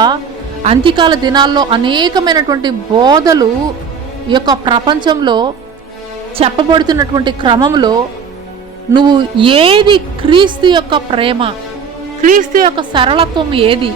అంత్యకాల దినాల్లో అనేకమైనటువంటి బోధలు ఈ యొక్క ప్రపంచంలో చెప్పబడుతున్నటువంటి క్రమంలో నువ్వు ఏది క్రీస్తు యొక్క ప్రేమ, క్రీస్తు యొక్క సరళత్వం ఏది,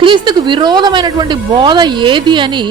క్రీస్తుకు విరోధమైనటువంటి బోధ ఏది అని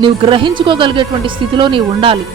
నీవు గ్రహించుకోగలిగేటువంటి స్థితిలో నీవు ఉండాలి.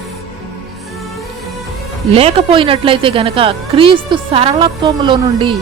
లేకపోయినట్లయితే గనక క్రీస్తు సరళత్వంలో నుండి,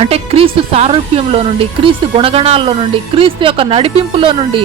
అంటే క్రీస్తు సారూప్యంలో నుండి, క్రీస్తు గుణగణాల్లో నుండి, క్రీస్తు యొక్క నడిపింపులో నుండి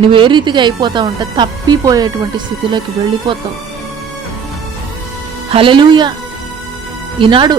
నువ్వు ఏ రీతిగా అయిపోతావంటే తప్పిపోయేటువంటి స్థితిలోకి వెళ్ళిపోతావు. హల్లెలూయా. ఈనాడు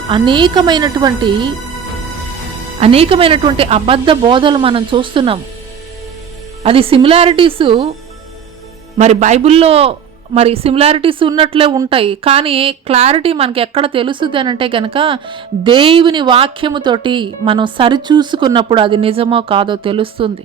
అనేకమైనటువంటి అబద్ధ బోధలు మనం చూస్తున్నాం. అది సిమిలారిటీస్ మరి బైబిల్లో సిమిలారిటీస్ ఉన్నట్లే ఉంటాయి, కానీ క్లారిటీ మనకి ఎక్కడ తెలుస్తుంది అని అంటే కనుక దేవుని వాక్యముతోటి మనం సరిచూసుకున్నప్పుడు అది నిజమో కాదో తెలుస్తుంది.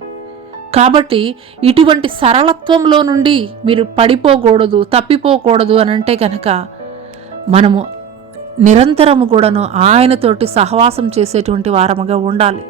కాబట్టి ఇటువంటి సరళత్వంలో నుండి మీరు పడిపోకూడదు, తప్పిపోకూడదు అని అంటే కనుక మనము నిరంతరము కూడాను ఆయనతోటి సహవాసం చేసేటువంటి వారముగా ఉండాలి.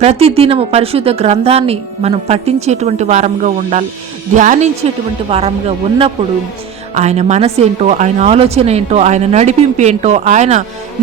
ప్రతిదినము పరిశుద్ధ గ్రంథాన్ని మనం పఠించేటువంటి వారముగా ఉండాలి, ధ్యానించేటువంటి వారముగా ఉన్నప్పుడు ఆయన మనసు ఏంటో, ఆయన ఆలోచన ఏంటో, ఆయన నడిపింపు ఏంటో, ఆయన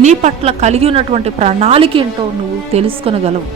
నీ పట్ల కలిగి ఉన్నటువంటి ప్రణాళిక ఏంటో నువ్వు తెలుసుకొనగలవు.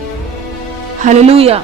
హల్లెలూయా.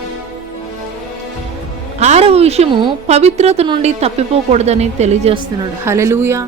6వ విషయము పవిత్రత నుండి తప్పిపోకూడదని తెలియజేస్తున్నాడు. హల్లెలూయా.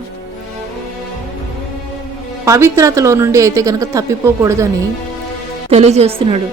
పవిత్రతలో నుండి అయితే కనుక తప్పిపోకూడదని తెలియజేస్తున్నాడు.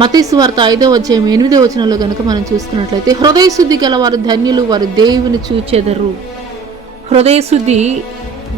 మత్తయి సువార్త 5వ అధ్యాయం 8వ వచనంలో కనుక మనం చూసుకున్నట్లయితే, హృదయ శుద్ధి గలవారు ధన్యులు, వారు దేవుని చూచెదరు. హృదయ శుద్ధి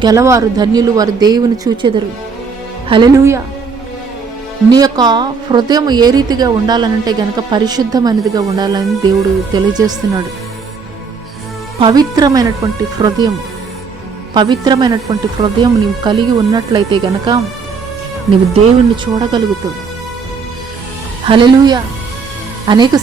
గలవారు ధన్యులు, వారు దేవుని చూచెదరు. హల్లెలూయా. నీ యొక్క హృదయం ఏ రీతిగా ఉండాలనంటే గనక పరిశుద్ధమైనదిగా ఉండాలని దేవుడు తెలియజేస్తున్నాడు. పవిత్రమైనటువంటి హృదయం నీవు కలిగి ఉన్నట్లయితే గనక నీవు దేవుణ్ణి చూడగలుగుతావు. హల్లెలూయా. అనేక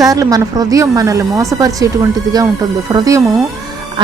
సార్లు మన హృదయం మనల్ని మోసపరిచేటువంటిదిగా ఉంటుంది. హృదయము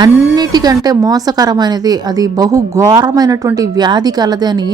అన్నిటికంటే మోసకరమైనది, అది బహు ఘోరమైనటువంటి వ్యాధి కలది అని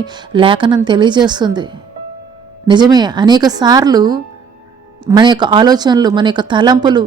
లేఖనం తెలియజేస్తుంది. నిజమే. అనేక సార్లు మన యొక్క ఆలోచనలు, మన యొక్క తలంపులు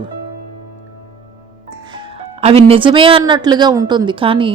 అవి నిజమే అన్నట్లుగా ఉంటుంది, కానీ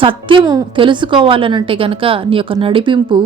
సత్యము తెలుసుకోవాలనంటే కనుక నీ యొక్క నడిపింపు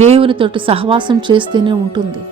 దేవునితోటి సహవాసం చేస్తూనే ఉంటుంది.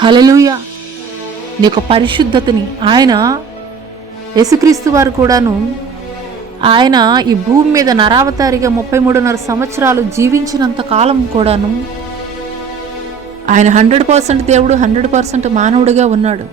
హల్లెలూయా. నీ యొక్క పరిశుద్ధతని ఆయన యేసుక్రీస్తు వారు కూడాను ఆయన ఈ భూమి మీద నరావతారిగా 33.5 సంవత్సరాలు జీవించినంత కాలం కూడాను ఆయన 100% దేవుడు, 100% మానవుడిగా ఉన్నాడు.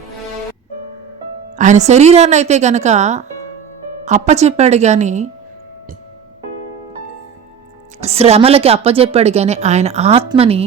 ఆయన శరీరాన్ని అయితే గనక అప్పచెప్పాడు కానీ, శ్రమలకి అప్పచెప్పాడు కానీ ఆయన ఆత్మని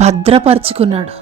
భద్రపరుచుకున్నాడు.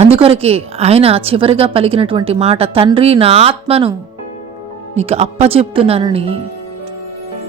అందుకొరకే ఆయన చివరిగా పలికినటువంటి మాట, తండ్రి నా ఆత్మను నీకు అప్పచెప్తున్నానని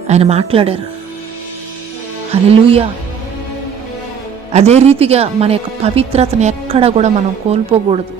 ఆయన మాట్లాడారు. హల్లెలూయా. అదే రీతిగా మన యొక్క పవిత్రతను ఎక్కడ కూడా మనం కోల్పోకూడదు.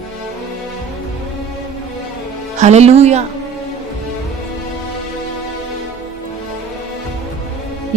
హల్లెలూయా.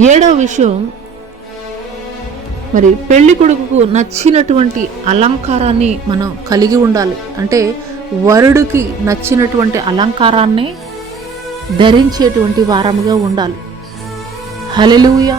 7వ విషయం, పెళ్లి కొడుకుకు నచ్చినటువంటి అలంకారాన్ని మనం కలిగి ఉండాలి. అంటే వరుడికి నచ్చినటువంటి అలంకారాన్ని ధరించేటువంటి వారముగా ఉండాలి. హల్లెలూయా.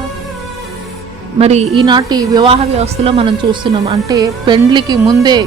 ఈనాటి వివాహ వ్యవస్థలో మనం చూస్తున్నాం, అంటే పెండ్లికి ముందే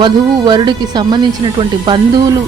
వధువు వరుడికి సంబంధించినటువంటి బంధువులు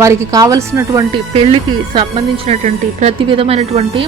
వారికి కావలసినటువంటి పెళ్లికి సంబంధించినటువంటి ప్రతి విధమైనటువంటి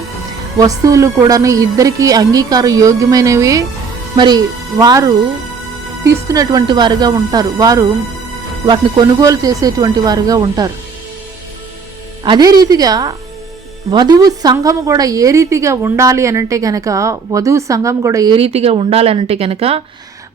వస్తువులు కూడాను ఇద్దరికి అంగీకార యోగ్యమైనవి వారు తీసుకునేటువంటి వారుగా ఉంటారు, వారు వాటిని కొనుగోలు చేసేటువంటి వారుగా ఉంటారు. అదే రీతిగా వధువు సంఘం కూడా ఏ రీతిగా ఉండాలి అనంటే కనుక, వధువు సంఘం కూడా ఏ రీతిగా ఉండాలి అనంటే కనుక,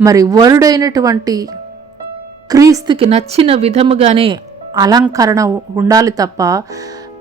మరి వరుడైనటువంటి క్రీస్తుకి నచ్చిన విధముగానే అలంకరణ ఉండాలి తప్ప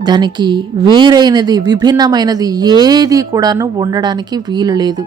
దానికి వేరైనది, విభిన్నమైనది ఏది కూడాను ఉండడానికి వీలు లేదు.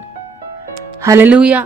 హల్లెలూయా.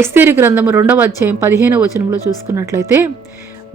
ఎస్తేరు గ్రంథము 2వ అధ్యాయం 15వ వచనంలో చూసుకున్నట్లయితే,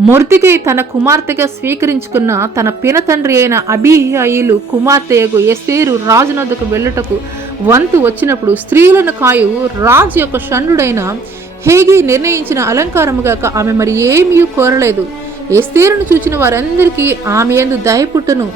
మొర్దెకై తన కుమార్తెగా స్వీకరించుకున్న తన పినతండ్రి అయిన అబీహయీలు కుమార్తెయగు ఎస్తేరు రాజునొద్దకు వెళ్ళుటకు వంతు వచ్చినప్పుడు స్త్రీలను కాయు రాజు యొక్క షండుడైన హేగి నిర్ణయించిన అలంకారముగాక ఆమె మరి ఏమీ కోరలేదు. ఎస్తేరును చూచిన వారందరికీ ఆమె యందు దయ పుట్టును.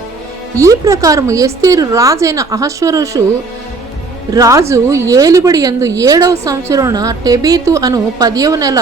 ఈ ప్రకారము ఎస్తేరు రాజైన అహష్వేరోషు రాజు ఏలుబడి యందు 7వ సంవత్సరమున టెబేతు అను 10వ నెల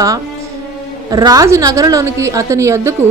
రాజు నగరంలోనికి అతని యొద్దకు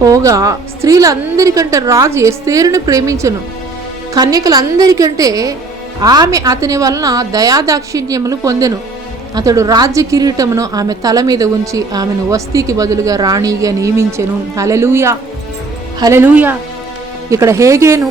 పోగా స్త్రీలందరికంటే రాజు ఎస్తేరును ప్రేమించును. కన్యకలందరికంటే ఆమె అతని వలన దయాదాక్షిణ్యములు పొందెను. అతడు రాజ్య కిరీటమును ఆమె తల మీద ఉంచి ఆమెను వస్తీకి బదులుగా రాణిగా నియమించెను. హల్లెలూయా, హల్లెలూయా. ఇక్కడ హేగేను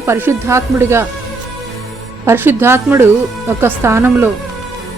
పరిశుద్ధాత్ముడు యొక్క స్థానంలో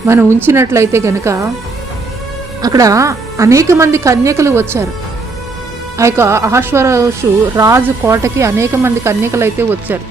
మనం ఉంచినట్లయితే కనుక అక్కడ అనేక మంది కన్యకలు వచ్చారు. ఆ యొక్క అహష్వేరోషు రాజు కోటకి అనేక మంది కన్యకలు అయితే వచ్చారు.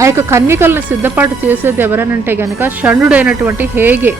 ఆ యొక్క కన్యకలను సిద్ధపాటు చేసేది ఎవరనంటే కనుక షండుడైనటువంటి హేగే.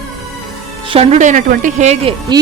ఈ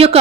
యొక్క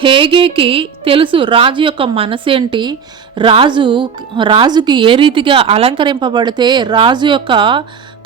హేగేకి తెలుసు రాజు యొక్క మనసేంటి, రాజుకి ఏ రీతిగా అలంకరింపబడితే రాజు యొక్క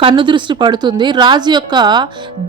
కన్ను దృష్టి పడుతుంది, రాజు యొక్క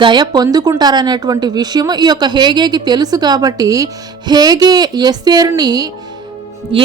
దయ పొందుకుంటారనేటువంటి విషయము ఈ యొక్క హేగేకి తెలుసు. కాబట్టి హేగే ఎస్తేరుని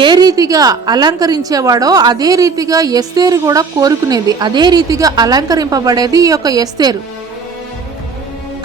ఏ రీతిగా అలంకరించేవాడో అదే రీతిగా ఎస్తేరు కూడా కోరుకునేది, అదే రీతిగా అలంకరింపబడేది ఈ యొక్క ఎస్తేరు.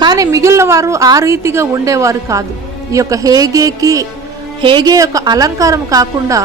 కానీ మిగిలిన వారు ఆ రీతిగా ఉండేవారు కాదు. ఈ యొక్క హేగే యొక్క అలంకారం కాకుండా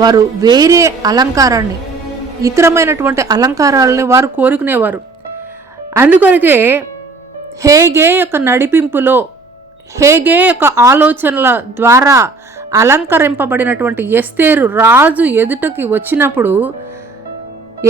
వారు వేరే అలంకారాన్ని, ఇతరమైనటువంటి అలంకారాలని వారు కోరుకునేవారు. అందుకొరకే హేగే యొక్క నడిపింపులో, హేగే యొక్క ఆలోచనల ద్వారా అలంకరింపబడినటువంటి ఎస్తేరు రాజు ఎదుటకి వచ్చినప్పుడు,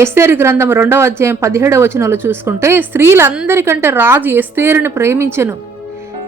ఎస్తేరు గ్రంథం 2వ అధ్యాయం 17వ వచనంలో చూసుకుంటే, స్త్రీలందరికంటే రాజు ఎస్తేరుని ప్రేమించెను,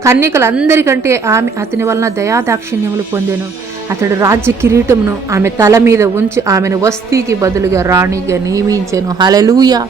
కన్యకలందరికంటే ఆమె అతని వలన దయాదాక్షిణ్యములు పొందెను. అతడు రాజ్య కిరీటమును ఆమె తల మీద ఉంచి ఆమెను వస్తీకి బదులుగా రాణిగా నియమించెను. హల్లెలూయా,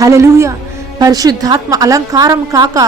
హల్లెలూయా. పరిశుద్ధాత్మ అలంకారం కాక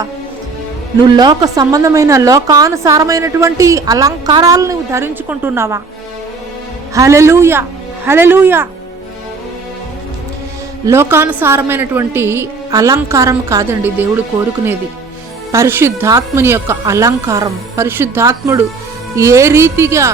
నువ్వు లోక సంబంధమైన లోకానుసారమైనటువంటి అలంకారాలు నువ్వు ధరించుకుంటున్నావా? హల్లెలూయా, హల్లెలూయా. లోకానుసారమైనటువంటి అలంకారం కాదండి దేవుడు కోరుకునేది, పరిశుద్ధాత్మని యొక్క అలంకారం. పరిశుద్ధాత్ముడు ఏ రీతిగా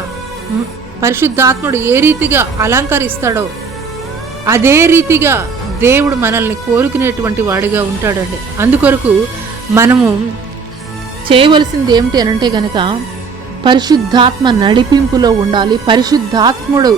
అలంకరిస్తాడో అదే రీతిగా దేవుడు మనల్ని కోరుకునేటువంటి వాడిగా ఉంటాడండి. అందుకొరకు మనము చేయవలసింది ఏమిటి అనంటే కనుక పరిశుద్ధాత్మ నడిపింపులో ఉండాలి. పరిశుద్ధాత్ముడు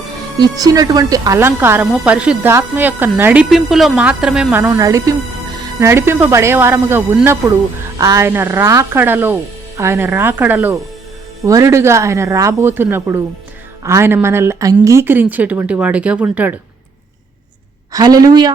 ఇచ్చినటువంటి అలంకారము, పరిశుద్ధాత్మ యొక్క నడిపింపులో మాత్రమే మనం నడిపింపబడే వారముగా ఉన్నప్పుడు ఆయన రాకడలో వరుడుగా ఆయన రాబోతున్నప్పుడు ఆయన మనల్ని అంగీకరించేటువంటి వాడిగా ఉంటాడు. హల్లెలూయా.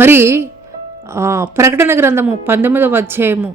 మరి ప్రకటన గ్రంథము 19వ అధ్యాయము,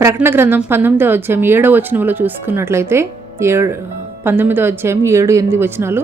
ప్రకటన గ్రంథం 19వ అధ్యాయం 7వ వచనంలో చూసుకున్నట్లయితే 19వ అధ్యాయం 7-8 వచనాలు,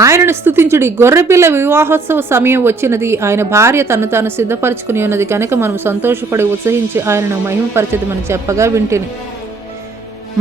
ఆయనను స్తుతించుడి, గొర్రెపిల్ల వివాహోత్సవ సమయం వచ్చినది, ఆయన భార్య తను తాను సిద్ధపరచుకుని ఉన్నది కనుక మనం సంతోషపడి ఉత్సహించి ఆయనను మహిమపరచదమని చెప్పగా వింటిని.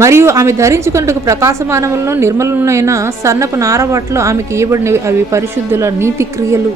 మరియు ఆమె ధరించుకున్నట్టుకు ప్రకాశమానములను నిర్మలమైన సన్నపు నారబట్టలు ఆమెకి ఇవ్వబడినవి, అవి పరిశుద్ధుల నీతి క్రియలు.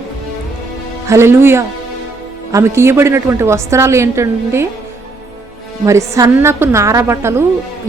హల్లెలూయా. ఆమెకి ఇవ్వబడినటువంటి వస్త్రాలు ఏంటంటే మరి సన్నపు నారబట్టలు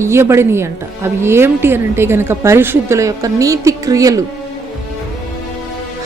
ఇయ్యబడినవి అంట. అవి ఏమిటి అని అంటే గనక పరిశుద్ధుల యొక్క నీతి క్రియలు.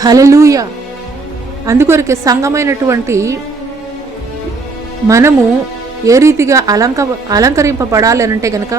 హల్లెలూయా. అందుకొరకే సంఘమైనటువంటి మనము ఏ రీతిగా అలంకరింపబడాలి అని అంటే కనుక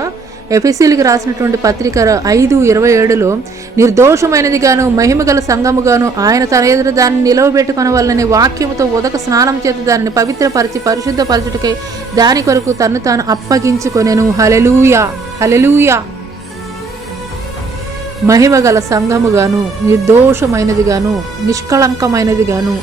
ఎఫెసీయులకు రాసినటువంటి పత్రిక 5:27లో నిర్దోషమైనది గాను మహిమగల సంఘముగాను ఆయన తన ఎదురు దాన్ని నిలవబెట్టుకుని వల్లని వాక్యముతో ఉదక స్నానం చేత దానిని పవిత్రపరిచి పరిశుద్ధపరచుటకై దాని కొరకు తన్ను తాను అప్పగించుకొనెను. హల్లెలూయా, హల్లెలూయా. మహిమగల సంఘముగాను నిర్దోషమైనదిగాను నిష్కళంకమైనదిగాను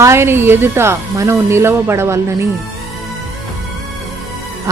ఆయన ఎదుట మనం నిలవబడవలనని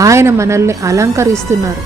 ఆయన మనల్ని అలంకరిస్తున్నారు.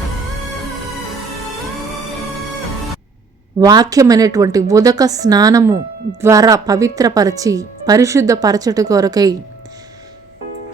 వాక్యం అనేటువంటి ఉదక స్నానము ద్వారా పవిత్రపరిచి పరిశుద్ధపరచుట కొరకై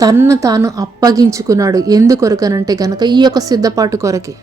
తన్ను తాను అప్పగించుకున్నాడు. ఎందుకొరకనంటే గనక ఈ యొక్క సిద్ధపాటు కొరకే.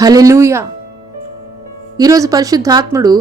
హల్లెలూయా. ఈరోజు పరిశుద్ధాత్ముడు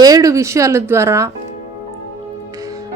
7 విషయాల ద్వారా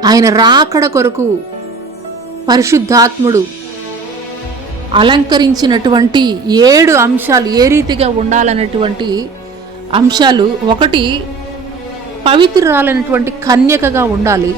ఆయన రాకడ కొరకు పరిశుద్ధాత్ముడు అలంకరించినటువంటి 7 అంశాలు ఏ రీతిగా ఉండాలనేటువంటి అంశాలు. 1, పవిత్రురాలైనటువంటి కన్యకగా ఉండాలి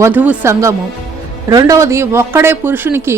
వధువు సంఘము. 2వది, ఒక్కడే పురుషునికి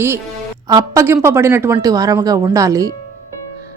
అప్పగింపబడినటువంటి వారముగా ఉండాలి.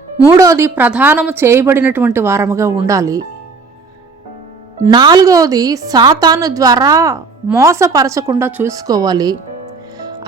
3వది, ప్రధానము చేయబడినటువంటి వారముగా ఉండాలి. 4వది, సాతాను ద్వారా మోసపరచకుండా చూసుకోవాలి.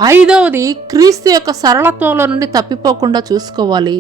5వది, క్రీస్తు యొక్క సరళత్వంలో నుండి తప్పిపోకుండా చూసుకోవాలి.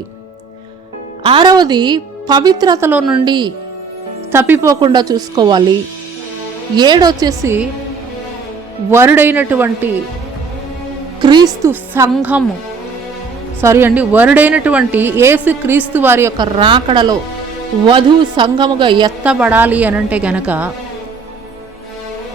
6వది, పవిత్రతలో నుండి తప్పిపోకుండా చూసుకోవాలి. 7 వరుడైనటువంటి క్రీస్తు సంఘము వరుడైనటువంటి యేసు క్రీస్తు వారి యొక్క రాకడలో వధువు సంఘముగా ఎత్తబడాలి అనంటే గనక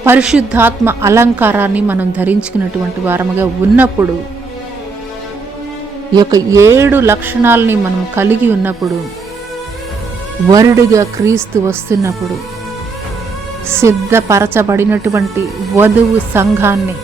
పరిశుద్ధాత్మ అలంకారాన్ని మనం ధరించుకున్నటువంటి వారముగా ఉన్నప్పుడు, ఈ యొక్క 7 లక్షణాలని మనం కలిగి ఉన్నప్పుడు, వరుడిగా క్రీస్తు వస్తున్నప్పుడు సిద్ధపరచబడినటువంటి వధువు సంఘాన్ని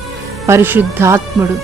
పరిశుద్ధాత్ముడు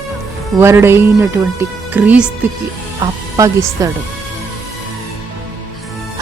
వరుడైనటువంటి క్రీస్తుకి అప్పగిస్తాడు.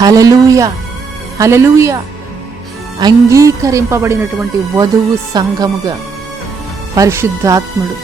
హల్లెలూయా, హల్లెలూయా. అంగీకరింపబడినటువంటి వధువు సంఘముగా పరిశుద్ధాత్ముడు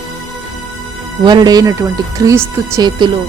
వరుడైనటువంటి క్రీస్తు చేతిలో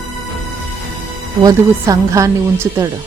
వధువు సంఘాన్ని ఉంచుతాడు.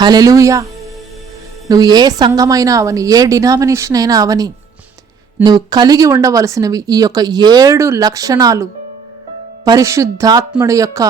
హల్లెలూయా. నువ్వు ఏ సంఘమైనా అవని, ఏ డినామినేషన్ అయినా అవని, నువ్వు కలిగి ఉండవలసినవి ఈ యొక్క 7 లక్షణాలు. పరిశుద్ధాత్ముడి యొక్క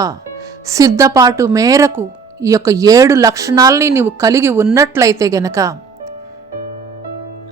సిద్ధపాటు మేరకు ఈ యొక్క 7 లక్షణాలని నువ్వు కలిగి ఉన్నట్లయితే గనక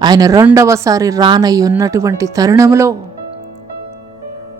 ఆయన 2వసారి రానై ఉన్నటువంటి తరుణంలో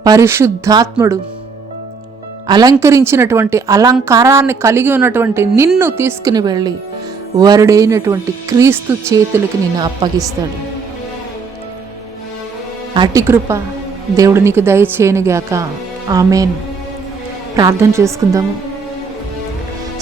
పరిశుద్ధాత్ముడు అలంకరించినటువంటి అలంకారాన్ని కలిగి ఉన్నటువంటి నిన్ను తీసుకుని వెళ్ళి వరుడైనటువంటి క్రీస్తు చేతులకి నిన్ను అప్పగిస్తాడు. అట్టి కృప దేవుడు నీకు దయచేయనుగాక. ఆమెన్. ప్రార్థన చేసుకుందాము.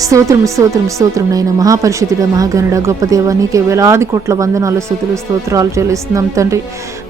స్తోత్రం స్తోత్రం స్తోత్రం నైనా మహాపరిశుద్ధుడ, మహాగణుడ, గొప్ప దేవ, నీకే వేలాది కోట్ల వందనాలు, స్తుతులు, స్తోత్రాలు చెల్లిస్తున్నాం తండ్రి.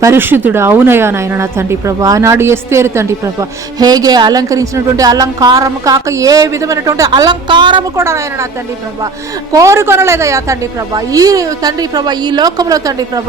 పరిశుద్ధుడు, అవునయా నాయన నా తండ్రి ప్రభ. ఆనాడు ఎస్తేరు తండ్రి ప్రభ హేగే అలంకరించినటువంటి అలంకారము కాక ఏ విధమైనటువంటి అలంకారము కూడా నాయన నా తండ్రి ప్రభ కోరుకొనలేదయ్యా తండ్రి ప్రభ. ఈ తండ్రి ప్రభ ఈ లోకంలో తండ్రి ప్రభ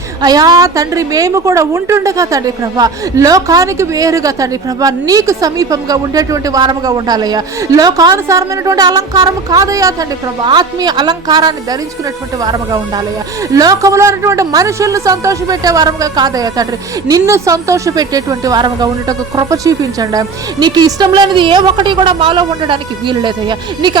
అయా తండ్రి మేము కూడా ఉంటుండగా తండ్రి ప్రభ లోకానికి వేరుగా తండ్రి ప్రభ నీకు సమీపంగా ఉండేటువంటి వారముగా ఉండాలయ్యా. లోకానుసారమైనటువంటి అలంకారము కాదయ్యా తండ్రి ప్రభ, ఆత్మీయ అలంకారాన్ని ధరించుకున్నటువంటి వారముగా ఉండాలయ్యా. లోకంలో ఉన్నటువంటి మనుషులను సంతోషపెట్టే వారముగా కాదయ్యా తండ్రి, నిన్ను సంతోషపెట్టేటువంటి వారముగా ఉండటకు కృప చూపించండి. నీకు ఇష్టం లేనిది ఏ ఒక్కటి కూడా మాలో ఉండడానికి వీలు లేదయ్యా. నీకు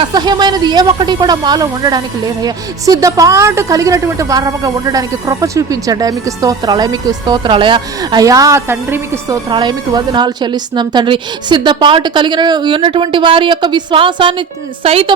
అసహ్యమైనది ఏ ఒక్కటి కూడా మాలో ఉండడానికి లేదయ్యా. సిద్ధపాటు కలిగినటువంటి వారముగా ఉండడానికి కృప చూపించండి. మీకు స్తోత్రాలయ, మీకు స్తోత్రాలయ అయ్యా తండ్రి, మీకు స్తోత్రాలయ, మీకు వందనాలు చెల్లిస్తున్నాం తండ్రి. సిద్ధపాటు కలిగిన ఉన్నటువంటి వారి యొక్క విశ్వాసాన్ని సైతం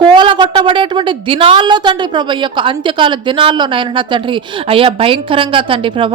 కూలగొట్టబడేటువంటి దినాల్లో తండ్రి ప్రభ, ఈ యొక్క అంత్యకాల దినాల్లో నాయన తండ్రి అయ్యా భయంకరంగా తండ్రి ప్రభ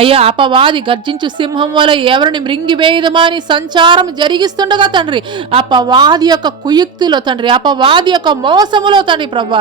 అయ్యా అపవాది గర్జించు సింహం వల్ల ఎవరిని మృంగివేయదమా అని సంచారం జరిగిస్తుండగా తండ్రి అపవాది యొక్క కుయుక్తిలో తండ్రి, అపవాది యొక్క మోసములో తండ్రి ప్రభ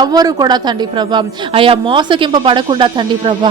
ఎవ్వరు కూడా తండ్రి ప్రభ అయ్యా మోసకింపబడకుండా తండ్రి ప్రభ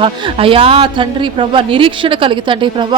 అయ్యా తండ్రి ప్రభ నిరీక్షణ కలిగి తండ్రి ప్రభ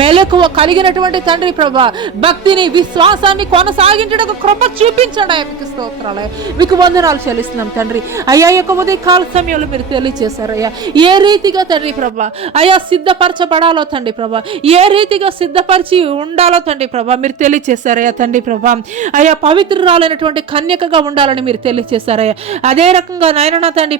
మెలకువ కలిగినటువంటి తండ్రి ప్రభ భక్తిని విశ్వాసాన్ని కొనసాగించడానికి కృప చూపించండి. మీకు మీకు స్తోత్రాలయ్యా, మీకు వందనాలు చెల్లిస్తున్నాం తండ్రి. అయ్యా యొక్క ఉదయకాల సమయంలో మీరు తెలియచేశారయ్యా ఏ రీతిగా తండ్రి ప్రభా అయ్యా సిద్ధపరచబడాలో తండ్రి ప్రభా, ఏ రీతిగా సిద్ధపరిచి ఉండాలో తండ్రి ప్రభా మీరు తెలియచేశారయ్యా తండ్రి ప్రభా. అయ్యా పవిత్రురాలైనటువంటి కన్యకగా ఉండాలని మీరు తెలియచేశారయ్యా. అదే రకంగా నాయనా తండ్రి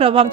ప్రభా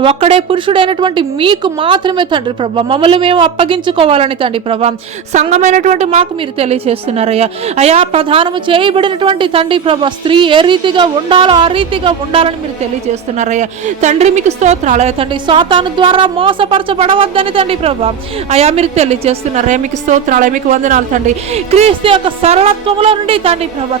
ఒక్కడే పురుషుడైనటువంటి మీకు మాత్రమే తండ్రి ప్రభా మమ్మల్ని మేము అప్పగించుకోవాలని తండ్రి ప్రభా సంఘమైనటువంటి మాకు మీరు తెలియచేస్తున్నారయ్యా. అయా ప్రధానము చేయబడినటువంటి తండ్రి ప్రభా స్త్రీ ఏ రీతిగా ఉండాలో ఆ రీతిగా ఉండాలని మీరు తెలియజేస్తున్నారయ్యా తండ్రి. మీకు స్తోత్రాలయ్యా తండ్రి. సాతాను ద్వారా మోసపరచబడవద్దని తండ్రి ప్రభా అయా మీరు తెలియజేస్తున్నారయ్యా. మీకు స్తోత్రాలయ్యా, మీకు వందనాలు తండ్రి. క్రీస్తు యొక్క సరళత్వంలో నుండి తండ్రి ప్రభా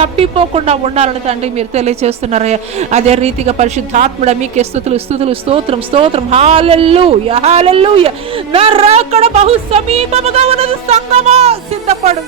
తప్పిపోకుండా ఉండాలని తండ్రి మీరు తెలియజేస్తున్నారయ్యా. అదే రీతిగా పరిశుద్ధాత్ముడ మీకే స్తుతులు స్తుతులు స్తోత్రం స్తోత్రం. హల్లెలూయా హల్లెలూయా. నా రాకడ బహు సమీపముగా ఉన్నది సంగమా సిద్ధపడు.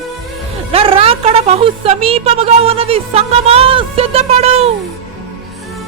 నా రాకడ బహు సమీపముగా ఉన్నది సంగమా సిద్ధపడు.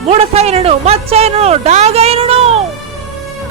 ముడతైనను మచ్చైనను డాగైనను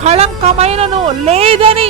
కళంకమైనను లేదని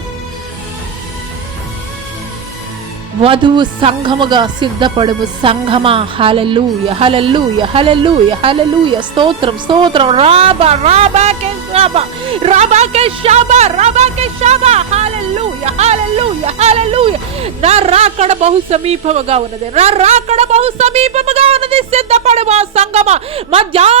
వధువు సంఘముగా సిద్ధపడుము సంఘమా. హల్లెలూయా హల్లెలూయా హల్లెలూయా హల్లెలూయా. స్తోత్రం స్తోత్రం. రాబా రాబాకే రాబా రాబాకే షాబా రాబాకే షాబా. హల్లెలూయా హల్లెలూయా హల్లెలూయా. నా రాకడ బహు సమీపముగా ఉన్నది, నా రాకడ బహు సమీపముగా ఉన్నది. సిద్ధపడుమా సంఘమా. మధ్యాకాశములోనికి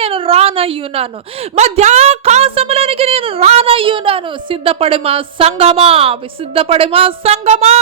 నేను రానయ్యున్నాను, మధ్యాకాశములోనికి నేను రానయ్యున్నాను. సిద్ధపడుమా సంఘమా, సిద్ధపడుమా సంఘమా,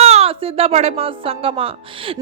సిద్ధపడుమా సంఘమా.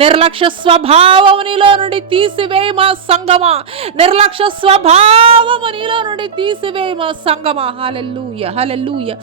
నిర్లక్ష్య స్వభావము నీలో నుండి తీసివేయమా సంఘమా, నిర్లక్ష్య స్వభావము నీలో నుండి తీసివేయమా సంఘమా. Hallelujah hallelujah.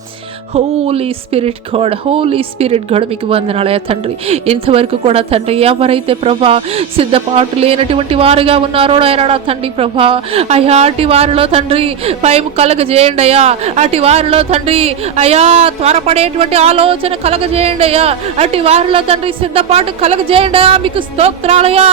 Holy spirit God, holy spirit God మీకు వందనాలయ తండ్రి. ఇంతవరకు కూడా తండ్రి ఎవరైతే ప్రభా సిద్ధపాటు లేనటువంటి వారుగా ఉన్నారో నాయనా తండ్రి ప్రభా అయ్యా అటు వారిలో తండ్రి భయం కలగజేయండి అయ్యా. అటు వారిలో తండ్రి అయ్యా త్వరపడేటువంటి ఆలోచన కలగజేయండి అయ్యా. అటు వారిలో తండ్రి సిద్ధపాటు కలగజేయండి అయ్యా. మీకు స్తోత్రాలయ్యా.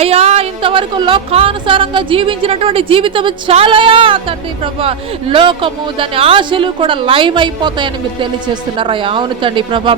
అయ్యా ఇంతవరకు లోకానుసారంగా జీవించినటువంటి జీవితం చాలయా తండ్రి ప్రభా. లోకము దాని ఆశలు కూడా లయమైపోతాయని మీరు తెలియజేస్తున్నారయ్యా. అవును తండ్రి ప్రభా,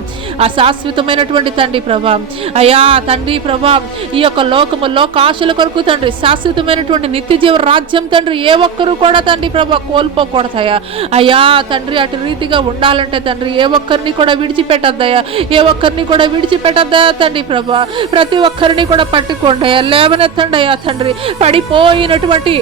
అశాశ్వతమైనటువంటి తండ్రి ప్రభా అయ్యా తండ్రి ప్రభా ఈ యొక్క లోకము లోక ఆశల కొరకు తండ్రి శాశ్వతమైనటువంటి నిత్య జీవ రాజ్యం తండ్రి ఏ ఒక్కరు కూడా తండ్రి ప్రభా కోల్పోకూడదయ్యా. అయ్యా తండ్రి అటు రీతిగా ఉండాలంటే తండ్రి ఏ ఒక్కరిని కూడా విడిచిపెట్టద్దయ్యా, ఏ ఒక్కరిని కూడా విడిచిపెట్టద్దయా తండ్రి ప్రభా. ప్రతి ఒక్కరిని కూడా పట్టుకోండి అయ్యా, లేవనెత్తండి అయ్యా తండ్రి. పడిపోయినటువంటి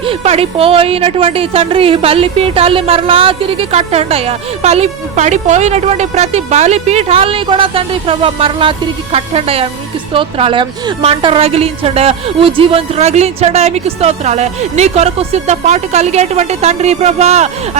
తండ్రి బలిపీఠాలని మరలా తిరిగి కట్టండి అయ్యా. పడిపోయినటువంటి ప్రతి బలిపీఠాలని కూడా తండ్రి ప్రభా మరలా తిరిగి కట్టండి అయ్యా. మీకు స్తోత్రాలయం. మంట రగిలించండి, ఉజ్జీవం రగిలించండి అయ్యా. మీకు స్తోత్రాలయం. నీ కొరకు సిద్ధపాటు కలిగేటువంటి తండ్రి ప్రభా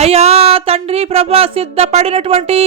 అయ్యా తండ్రి ప్రభా సిద్ధపడినటువంటి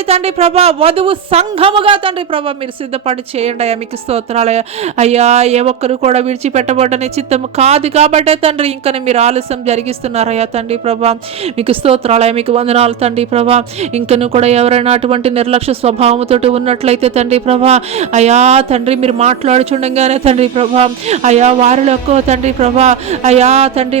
తండ్రి ప్రభా వధువు సంఘముగా తండ్రి ప్రభా మీరు సిద్ధపడి చేయండి అయ్యా. మీకు స్తోత్రాలయ అయ్యా. ఏ ఒక్కరు కూడా విడిచిపెట్టబడని చిత్తము కాదు కాబట్టే తండ్రి ఇంకా మీరు ఆలస్యం జరిగిస్తున్నారయ్యా తండ్రి ప్రభా. మీకు స్తోత్రాలయ, మీకు వందనాలు తండ్రి ప్రభా. ఇంకను కూడా ఎవరైనా అటువంటి నిర్లక్ష్య స్వభావంతో ఉన్నట్లయితే తండ్రి ప్రభా అయ్యా తండ్రి మీరు మాట్లాడుచుండగానే తండ్రి ప్రభా అయ్యా వారిలో తండ్రి ప్రభా అయ్యా తండ్రి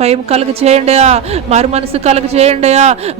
భయం కలుగ చేయండి, మారు మనసు కలుగ చేయండి,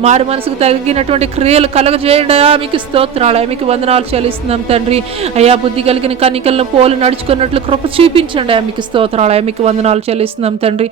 మారు మనసుకు తగినటువంటి క్రియలు కలుగ చేయండి. మీకు స్తోత్రాలయ, మీకు వందనాలు చెల్లిస్తున్నాం తండ్రి అయ్యా. బుద్ధి కలిగిన కనికలను పోలు నడుచుకున్నట్లు కృప చూపించండి. మీకు స్తోత్రాలయ, మీకు వందనాలు చెల్లిస్తున్నాం తండ్రి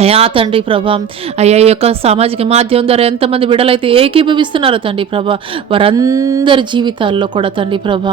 అయ్యా తండ్రి ప్రభా. అయ్యా ఈ యొక్క సామాజిక మాధ్యమం ద్వారా ఎంతమంది బిడ్డలైతే ఏకీభవిస్తున్నారో తండ్రి ప్రభా వారందరి జీవితాల్లో కూడా తండ్రి ప్రభా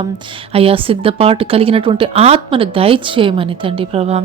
అయ్యా సిద్ధపాటు కలిగినటువంటి ఆత్మను దయచేయమని తండ్రి ప్రభా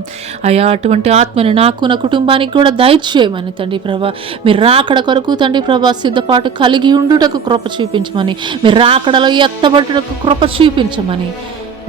అయ్యా. అటువంటి ఆత్మని నాకు నా కుటుంబానికి కూడా దయచేయమని తండ్రి ప్రభా. మీరు రాకడ కొరకు తండ్రి ప్రభా సిద్ధపాటు కలిగి ఉండుటకు కృప చూపించమని, మీరు రాకడలో ఎత్తబడుటకు కృప చూపించమని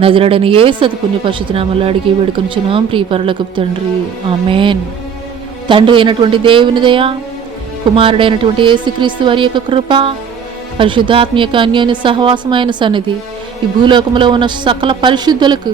నజరుడైన యేసు పుణ్య పరిశుద్ధ నామములో అడిగి వేడుకొనుచున్నాం ప్రియ పరలోకపు తండ్రి. ఆమేన్. తండ్రి అయినటువంటి దేవుని దయ, కుమారుడైనటువంటి యేసుక్రీస్తు వారి యొక్క కృప, పరిశుద్ధాత్మ యొక్క అన్యోన్య సహవాసమైన సన్నిధి ఈ భూలోకంలో ఉన్న సకల పరిశుద్ధులకు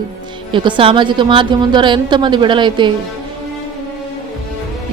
ఈ యొక్క సామాజిక మాధ్యమం ద్వారా ఎంతమంది బిడలైతే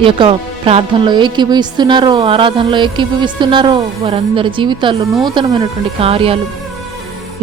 ఈ యొక్క ప్రార్థనలో ఏకీభవిస్తున్నారో, ఆరాధనలో ఏకీభవిస్తున్నారో వారందరి జీవితాల్లో నూతనమైనటువంటి కార్యాలు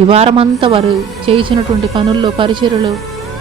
ఈ వారమంతా వారు చేయించినటువంటి పనుల్లో పరిచర్యలో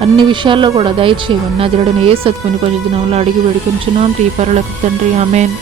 అన్ని విషయాల్లో కూడా దయచేయమని నజరుడైన యేసు పుణ్య పరిశుద్ధ నామములో అడిగి వేడుకొనుచున్నాం ప్రియ పరలోకపు తండ్రి. ఆమేన్.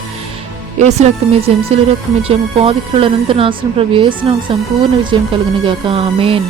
యేసు రక్తమే జయం, శిలువ రక్తమే జయం, పాదికులంత నాశనం ప్రభు యేసు నామమున సంపూర్ణ విజయం కలుగును గాక. ఆమేన్.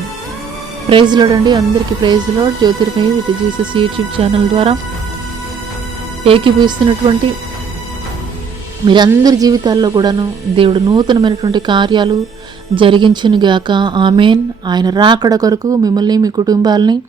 ప్రైజ్ లార్డ్ అండి. అందరికీ praise lord. Jyothirmayi with Jesus YouTube channel ద్వారా ఏకీభవిస్తున్నటువంటి మీరందరి జీవితాల్లో కూడాను దేవుడు నూతనమైనటువంటి కార్యాలు జరిగించునుగాక. ఆమెన్. ఆయన రాకడ కొరకు మిమ్మల్ని మీ కుటుంబాలని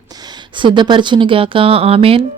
సిద్ధపరచునుగాక. ఆమెన్.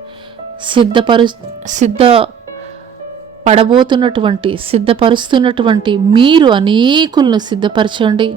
సిద్ధపరుస్తున్నటువంటి మీరు అనేకులను సిద్ధపరచండి.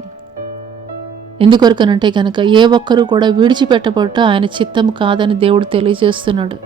ఎందుకొరకనంటే కనుక ఏ ఒక్కరూ కూడా విడిచిపెట్టబట్ట ఆయన చిత్తం కాదని దేవుడు తెలియజేస్తున్నాడు.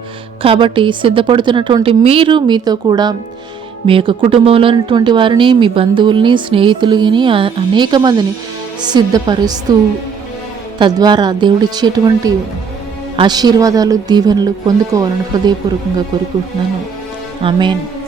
కాబట్టి సిద్ధపడుతున్నటువంటి మీరు మీతో కూడా మీ యొక్క కుటుంబంలో ఉన్నటువంటి వారిని, మీ బంధువుల్ని, స్నేహితులని, అనేక మందిని సిద్ధపరుస్తూ తద్వారా దేవుడిచ్చేటువంటి ఆశీర్వాదాలు, దీవెనలు పొందుకోవాలని హృదయపూర్వకంగా కోరుకుంటున్నాను. ఆమేన్.